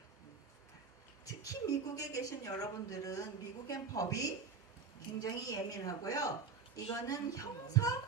특히 미국에 계신 여러분들은 미국엔 법이 굉장히 예민하고요. 이거는 형사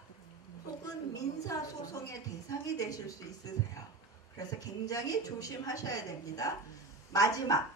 혹은 민사 소송의 대상이 되실 수 있으세요. 그래서 굉장히 조심하셔야 됩니다. 마지막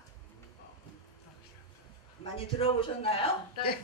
많이 들어보셨나요? 네.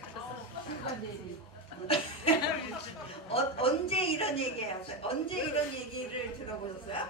언제 이런 얘기해요? 언제 이런 얘기를 들어보셨어요?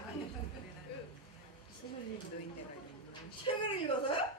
책을 읽어서요?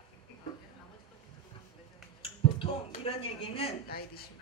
보통 이런 얘기는 나이 드신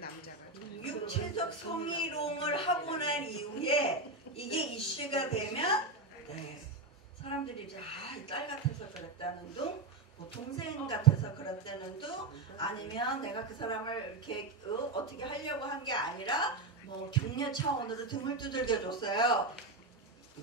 남자가 육체적 성희롱을 하고 난 이후에 이게 이슈가 되면 사람들이 이제 이 딸 같아서 그랬다는 둥, 뭐 동생 같아서 그랬다는 둥, 아니면 내가 그 사람을 이렇게 어떻게 하려고 한 게 아니라 뭐 격려 차원으로 등을 두들겨 줬어요.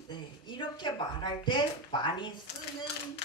네, 이렇게 말할 때 많이 쓰는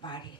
말이에요.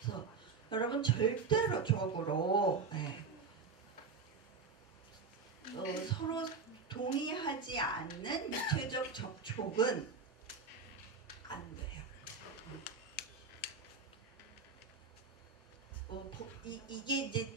그래서 여러분 절대로적으로 서로 동의하지 않는 육체적 접촉은 안 돼요. 이게 이제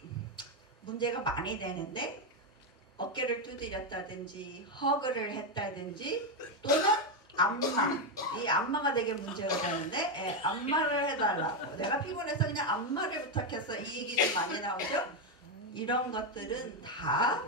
문제가 많이 되는데 어깨를 두드렸다든지 허그를 했다든지 또는 안마, 이 안마가 되게 문제가 되는데 안마를 해달라고 내가 피곤해서 그냥 안마를 부탁했어 이 얘기도 많이 나오죠. 이런 것들은 다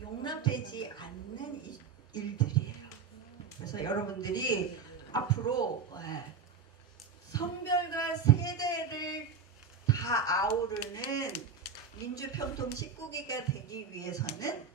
용납되지 않는 일들이에요. 그래서 여러분들이 앞으로 성별과 세대를 다 아우르는 민주평통 19기가 되기 위해서는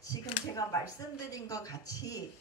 지금 제가 말씀드린 것 같이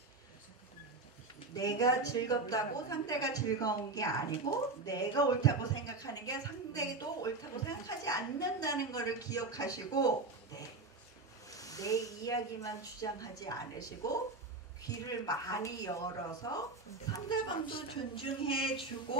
내가 즐겁다고 상대가 즐거운 게 아니고 내가 옳다고 생각하는 게 상대도 옳다고 생각하지 않는다는 것을 기억하시고 내 이야기만 주장하지 않으시고 귀를 많이 열어서 상대방도 존중해주고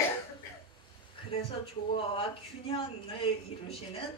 그래서 조화와 균형을 이루시는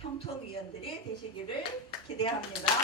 평통위원들이 되시기를 기대합니다.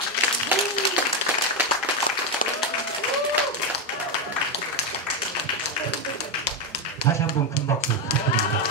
다시 한번 큰 박수 부탁드립니다.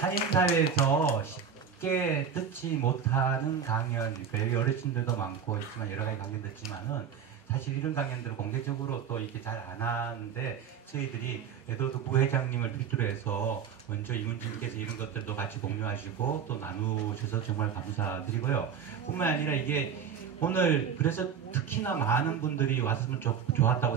한인사회에서 쉽게 듣지 못하는 강연, 여기 어르신들도 많고 있지만 여러 가지 강연 듣지만은 사실 이런 강연들을 공개적으로 또 이렇게 잘 안 하는데 저희들이 에드워드 부회장님을 필두로 해서 먼저 이문진께서 이런 것들도 같이 공유하시고 또 나누셔서 정말 감사드리고요. 뿐만 아니라 이게 오늘 그래서 특히나 많은 분들이 왔으면 좋았다고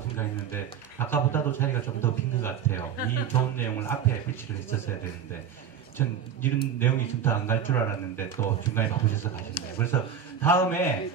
생각했는데 아까보다도 자리가 좀 더 빈 것 같아요. 이 좋은 내용을 앞에 배치를 했었어야 되는데 전 이런 내용이 좀 더 안 갈 줄 알았는데 또 중간에 바쁘셔서 가시네요. 그래서 다음에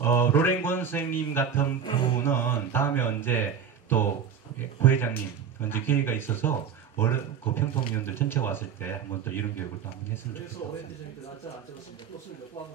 로렌곤 선생님 같은 분은 다음에 언제 또 부회장님 언제 기회가 있어서 그 평통위원들 전체가 왔을 때 한번 또 이런 교육을 또 한번 했으면 좋겠어요. 오리엔테이션이 안 찍었습니다. 또 술을 몇번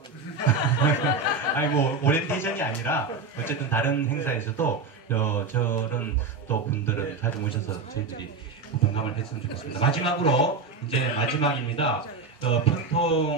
하면 아니 뭐 오리엔테이션이 아니라 어쨌든 다른 행사에서도 저런 또 분들은 자주 모셔서 저희들이 공감을 했으면 좋겠습니다. 마지막으로 이제 마지막입니다. 평통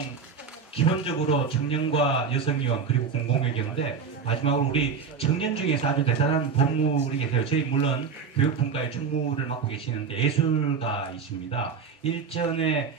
기본적으로 청년과 여성위원 그리고 공공외교인데 마지막으로 우리 청년 중에서 아주 대단한 본물이 계세요. 저희 물론 교육분과의 총무를 맡고 계시는데 예술가이십니다. 일전에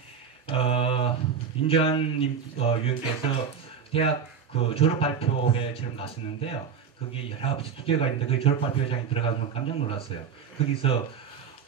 인주한 위원께서 대학 그 졸업 발표회처럼 갔었는데요. 거기 여러 스튜디오가 있는데 그 졸업 발표회장에 들어가서 깜짝 놀랐어요. 거기서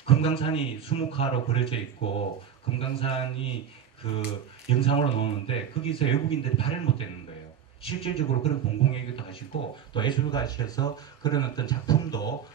금강산이 수묵화로 그려져 있고 금강산이 그 영상으로 나오는데 거기서 외국인들이 발을 못 대는 거예요. 실질적으로 그런 공공얘기도 하시고 또 예술가셔서 그런 어떤 작품도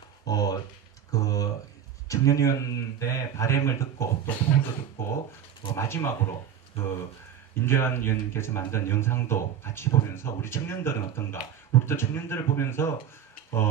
그 청년위원회 바램을 듣고 또 포부도 듣고 마지막으로 그 인재환 위원님께서 만든 영상도 같이 보면서 우리 청년들은 어떤가, 우리 또 청년들을 보면서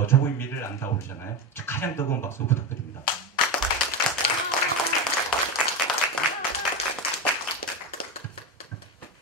조국의 미래를 안다고 그러잖아요. 가장 뜨거운 박수 부탁드립니다.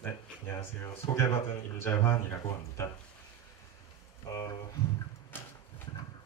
네, 안녕하세요. 소개받은 임재환이라고 합니다.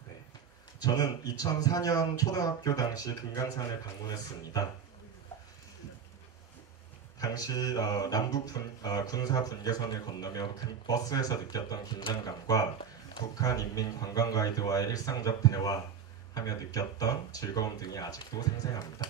네, 저는 2004년 초등학교 당시 금강산을 방문했습니다. 당시 남북 군사 분계선을 건너며 버스에서 느꼈던 긴장감과 북한 인민 관광 가이드와의 일상적 대화하며 느꼈던 즐거움 등이 아직도 생생합니다.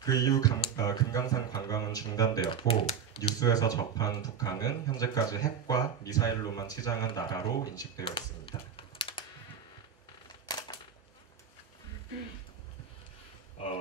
그 이후 금강산 관광은 중단되었고 뉴스에서 접한 북한은 현재까지 핵과 미사일로만 치장한 나라로 인식되어 있습니다.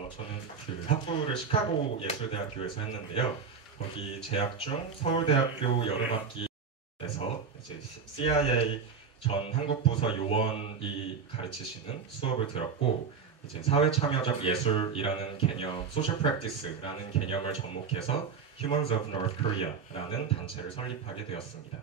저는 그 학부를 시카고 예술대학교에서 했는데요. 거기 재학 중 서울대학교 여름학기에서 이제 CIA 전 한국부서 요원이 가르치시는 수업을 들었고 이제 사회참여적 예술이라는 개념, Social Practice라는 개념을 접목해서 Humans of North Korea라는 단체를 설립하게 되었습니다.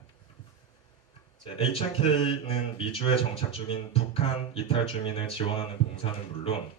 HNK는 미주에 정착 중인 북한 이탈 주민을 지원하는 봉사는 물론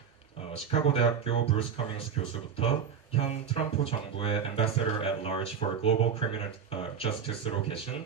시카고 대학교 브루스 커밍스 교수부터 현 트럼프 정부의 Ambassador at Large for Global Criminal Justice로 계신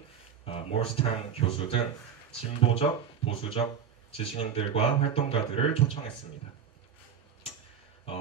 모스탄 교수 등 진보적, 보수적 지식인들과 활동가들을 초청했습니다.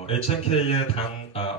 HNK의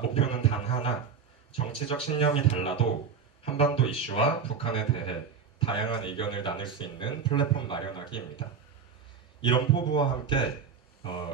목표는 단 하나, 정치적 신념이 달라도 한반도 이슈와 북한에 대해 다양한 의견을 나눌 수 있는 플랫폼 마련하기입니다. 이런 포부와 함께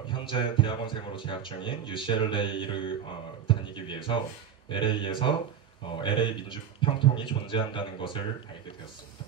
현재 대학원생으로 재학 중인 UCLA를 다니기 위해서 LA에서 LA 민주평통이 존재한다는 것을 알게 되었습니다.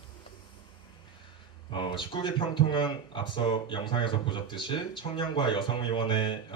19기 평통은 앞서 영상에서 보셨듯이 청년과 여성위원회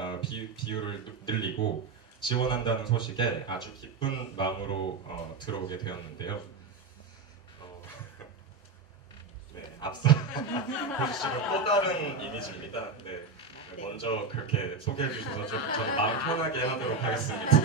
비율을 늘리고 지원한다는 소식에 아주 기쁜 마음으로 들어오게 되었는데요. 네, 앞서 보시면 또 다른 이미지입니다. 네, 먼저 그렇게 소개해 주셔서 저는 마음 편하게 하도록 하겠습니다.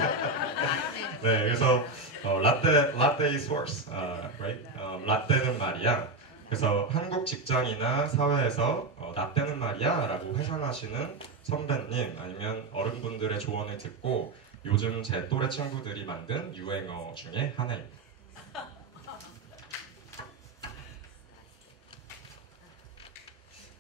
네, 그래서 라떼 is horse, right? 라떼는 말이야. 그래서 한국 직장이나 사회에서 라떼는 말이야 라고 회상하시는 선배님 아니면 어른분들의 조언을 듣고 요즘 제 또래 친구들이 만든 유행어 중에 하나입니다.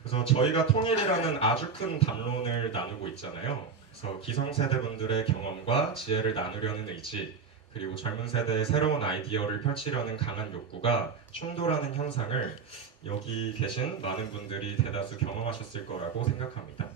그래서 저희가 통일이라는 아주 큰 담론을 나누고 있잖아요. 그래서 기성세대분들의 경험과 지혜를 나누려는 의지, 그리고 젊은 세대의 새로운 아이디어를 펼치려는 강한 욕구가 충돌하는 현상을 여기 계신 많은 분들이 대다수 경험하셨을 거라고 생각합니다.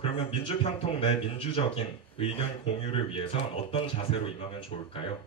그러면 민주평통 내 민주적인 의견 공유를 위해선 어떤 자세로 임하면 좋을까요?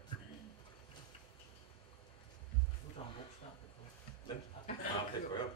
네? 됐고요.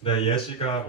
네, 예시가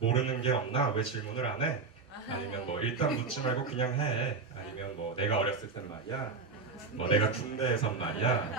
모르는 게 없나? 왜 질문을 안 해? 아니면 일단 묻지 말고 그냥 해. 아니면 내가 어렸을 땐 말이야. 뭐 내가 군대에선 말이야.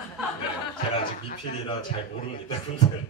네, 제가 아직 미필이라 잘 모릅니다. 군대.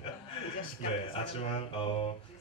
네, 하지만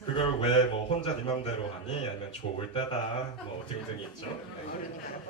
그걸 왜 뭐 혼자 네 맘대로 하니? 아니면 좋을 때다 뭐 등등이 있죠.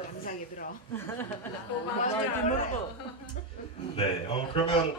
감상이 들어. 네, 그러면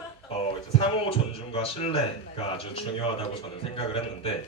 이제 상호 존중과 신뢰가 아주 중요하다고 저는 생각을 했는데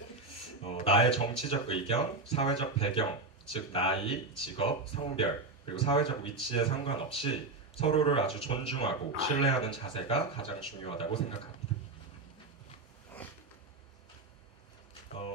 나의 정치적 의견, 사회적 배경, 즉 나이, 직업, 성별 그리고 사회적 위치에 상관없이 서로를 아주 존중하고 신뢰하는 자세가 가장 중요하다고 생각합니다.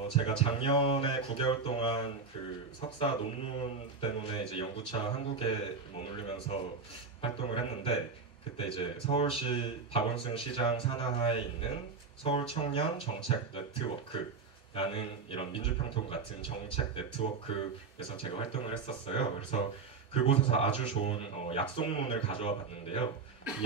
제가 작년에 9개월 동안 그 석사 논문 때문에 이제 연구차 한국에 머무르면서 활동을 했는데 그때 이제 서울시 박원순 시장 산하에 있는 서울 청년 정책 네트워크라는 이런 민주평통 같은 정책 네트워크에서 제가 활동을 했었어요. 그래서 그곳에서 아주 좋은 약속문을 가져와 봤는데요. 이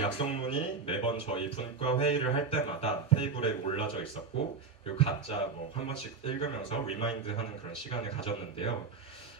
약속문이 매번 저희 분과 회의를 할 때마다 테이블에 올라져 있었고 그리고 각자 뭐 한 번씩 읽으면서 리마인드하는 그런 시간을 가졌는데요.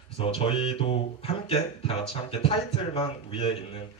그래서 저희도 함께 다 같이 함께 타이틀만 위에 있는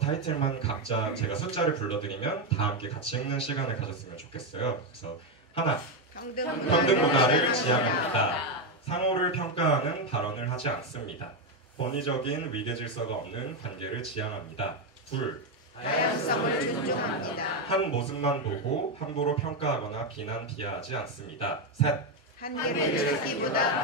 타이틀만 각자 제가 숫자를 불러드리면 다 함께 같이 읽는 시간을 가졌으면 좋겠어요. 그래서 하나, 평등 문화를 지향합니다. 상호를 평가하는 발언을 하지 않습니다. 권위적인 위계 질서가 없는 관계를 지향합니다. 둘, 다양성을 존중합니다. 한 모습만 보고 함부로 평가하거나 비난 비하하지 않습니다. 셋, 한계를 찾기보다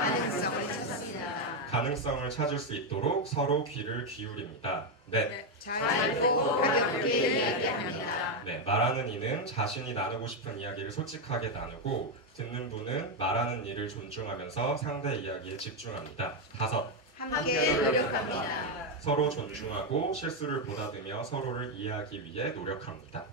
가능성을 찾습니다. 가능성을 찾을 수 있도록 서로 귀를 기울입니다. 넷, 잘 보고 가볍게 이야기합니다. 네, 말하는 이는 자신이 나누고 싶은 이야기를 솔직하게 나누고 듣는 분은 말하는 이를 존중하면서 상대 이야기에 집중합니다. 다섯, 함께 노력합니다. 서로 존중하고 실수를 보다듬며 서로를 이해하기 위해 노력합니다.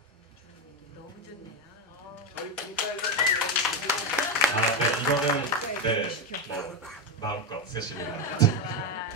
너무 좋네요. 네, 이거는 뭐 마음껏 쓰시면 됩니다.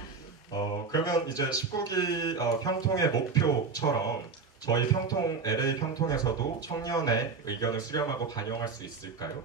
그러면 이제 19기 평통의 목표처럼 저희 평통 LA 평통에서도 청년의 의견을 수렴하고 반영할 수 있을까요?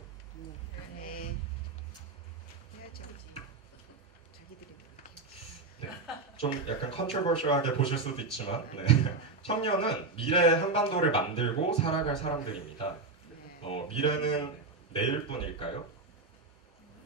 네. 좀 약간 컨트로버셜하게 보실 수도 있지만 청년은 미래 한반도를 만들고 살아갈 사람들입니다. 미래는 내일뿐일까요?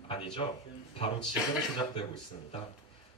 아니죠. 바로 지금 시작되고 있습니다.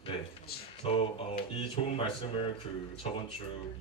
네, 그래서 이 좋은 말씀을 저번 주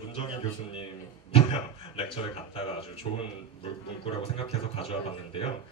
문정인 교수님 렉처에 갔다가 아주 좋은 문구라고 생각해서 가져와 봤는데요.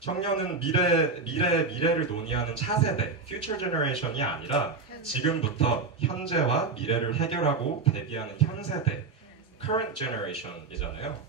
청년은 미래를 논의하는 차세대, future generation이 아니라 지금부터 현재와 미래를 해결하고 대비하는 현세대, current generation이잖아요.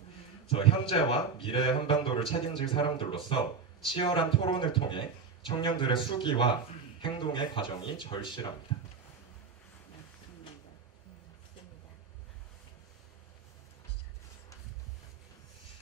그래서 현재와 미래의 한반도를 책임질 사람들로서 치열한 토론을 통해 청년들의 수기와 행동의 과정이 절실합니다.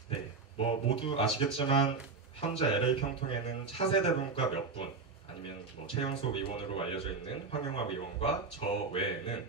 네, 뭐 모두 아시겠지만 현재 LA 평통에는 차세대 분과 몇 분, 아니면 뭐 최영수 의원으로 알려져 있는 황영화 의원과 저 외에는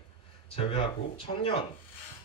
제외하고 청년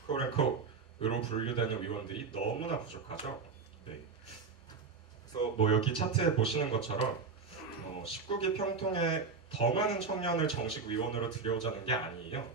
코렌코으로 분류되는 의원들이 너무나 부족하죠. 네. 그래서 뭐 여기 차트에 보시는 것처럼 19기 평통에 더 많은 청년을 정식 의원으로 들여오자는 게 아니에요.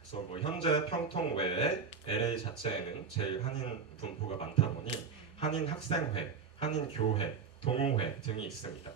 그래서 뭐 현재 평통 외에 LA 자체에는 제일 한인 분포가 많다 보니 한인 학생회, 한인 교회, 동호회 등이 있습니다.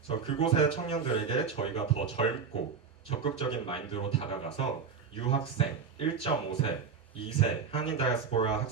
그래서 그곳의 청년들에게 저희가 더 젊고 적극적인 마인드로 다가가서 유학생, 1.5세, 2세 한인 다이아스포라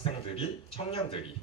청년들이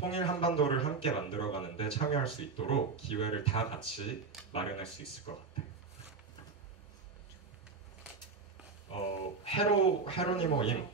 통일 한반도를 함께 만들어가는데 참여할 수 있도록 기회를 다 같이 마련할 수 있을 것 같아요. 헤로니모임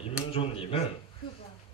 이문조님은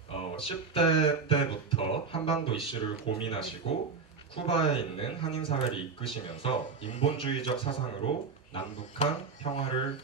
10대 때부터 한반도 이슈를 고민하시고 쿠바에 있는 한인 사회를 이끄시면서 인본주의적 사상으로 남북한 평화를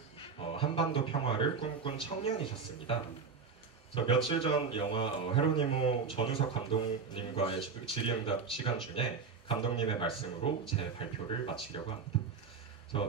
한반도 평화를 꿈꾼 청년이셨습니다. 저 며칠 전 영화 헤로니모 전우석 감독님과의 질의응답 시간 중에 감독님의 말씀으로 제 발표를 마치려고 합니다.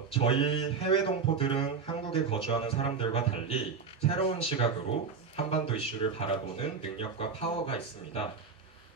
저희 해외 동포들은 한국에 거주하는 사람들과 달리 새로운 시각으로 한반도 이슈를 바라보는 능력과 파워가 있습니다.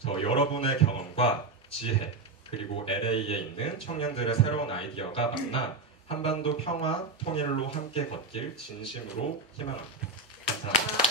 여러분의 경험과 지혜 그리고 LA에 있는 청년들의 새로운 아이디어가 만나 한반도 평화 통일로 함께 걷길 진심으로 희망합니다. 감사합니다.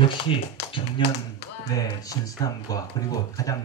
역시 청년의 신선함과 그리고 가장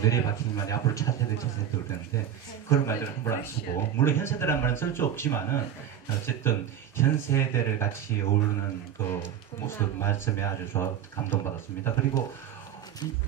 내려박힌 말이 앞으로 차세대 그러는데 그런 말들을 함부로 안 쓰고, 물론 현 세대라는 말은 쓸 수 없지만은 어쨌든 현 세대를 같이 어우르는 그 모습 말씀에 아주 감동받았습니다. 그리고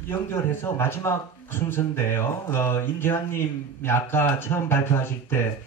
연결해서 마지막 순서인데요. 임재환님이 아까 처음 발표하실 때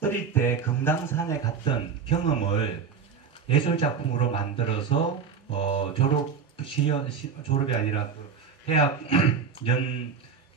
어릴 때 금강산에 갔던 경험을 예술 작품으로 만들어서 졸업이 아니라 그 대학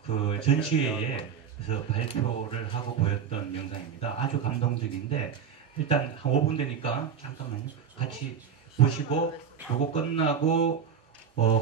그 전시회에서 발표를 하고 보였던 영상입니다. 아주 감동적인데 일단 한 5분 되니까 잠깐만요. 같이 보시고 요거 끝나고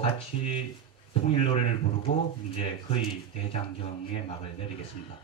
같이 통일 노래를 부르고 이제 거의 대장정의 막을 내리겠습니다.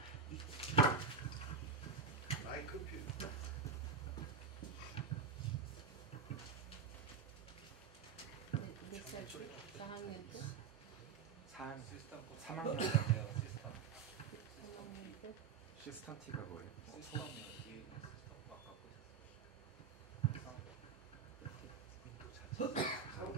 시스템 T가 뭐예요?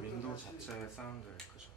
윈도우 자체의 사운드를 그죠?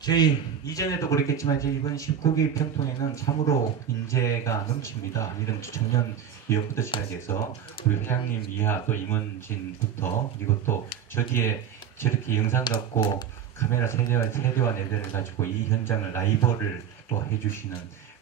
저희 이전에도 그랬겠지만 저희 이번 19기 평통에는 참으로 인재가 넘칩니다. 이런 청년 위원부터 시작해서 우리 회장님 이하 또 임원진부터 그리고 또 저 뒤에 저렇게 영상 갖고 카메라 세대와 4대를 가지고 이 현장을 라이브를 또 해주시는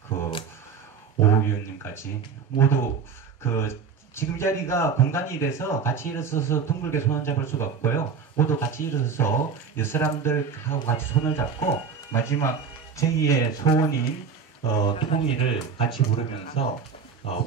그 오 위원님까지 모두 지금 자리가 공간이 돼서 같이 일어서서 둥글게 손을 잡을 수가 없고요. 모두 같이 일어서서 이 사람들하고 같이 손을 잡고 마지막 저희의 소원인 통일을 같이 부르면서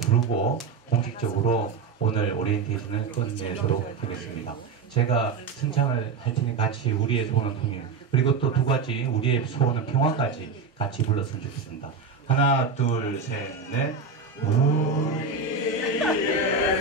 부르고 공식적으로 오늘 오리엔테이션을 끝내도록 하겠습니다. 제가 승창을 할 테니 같이 우리의 소원은 통일 그리고 또 2가지 우리의 소원은 평화까지 같이 불렀으면 좋겠습니다. 하나 둘 셋 넷 우리의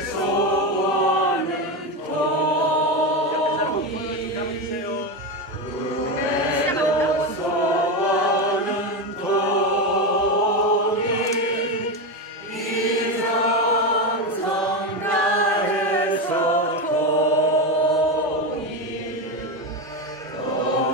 소원은 통일 우리의 소원은 통일 이성성가에서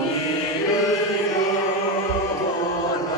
통일을 영원한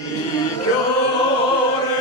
이 교를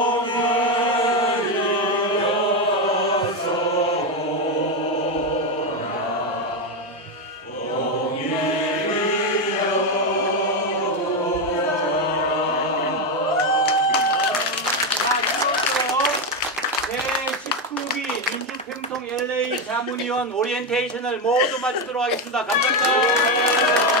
LA 자문위원 오리엔테이션을 모두 마치도록 하겠습니다. 감사합니다.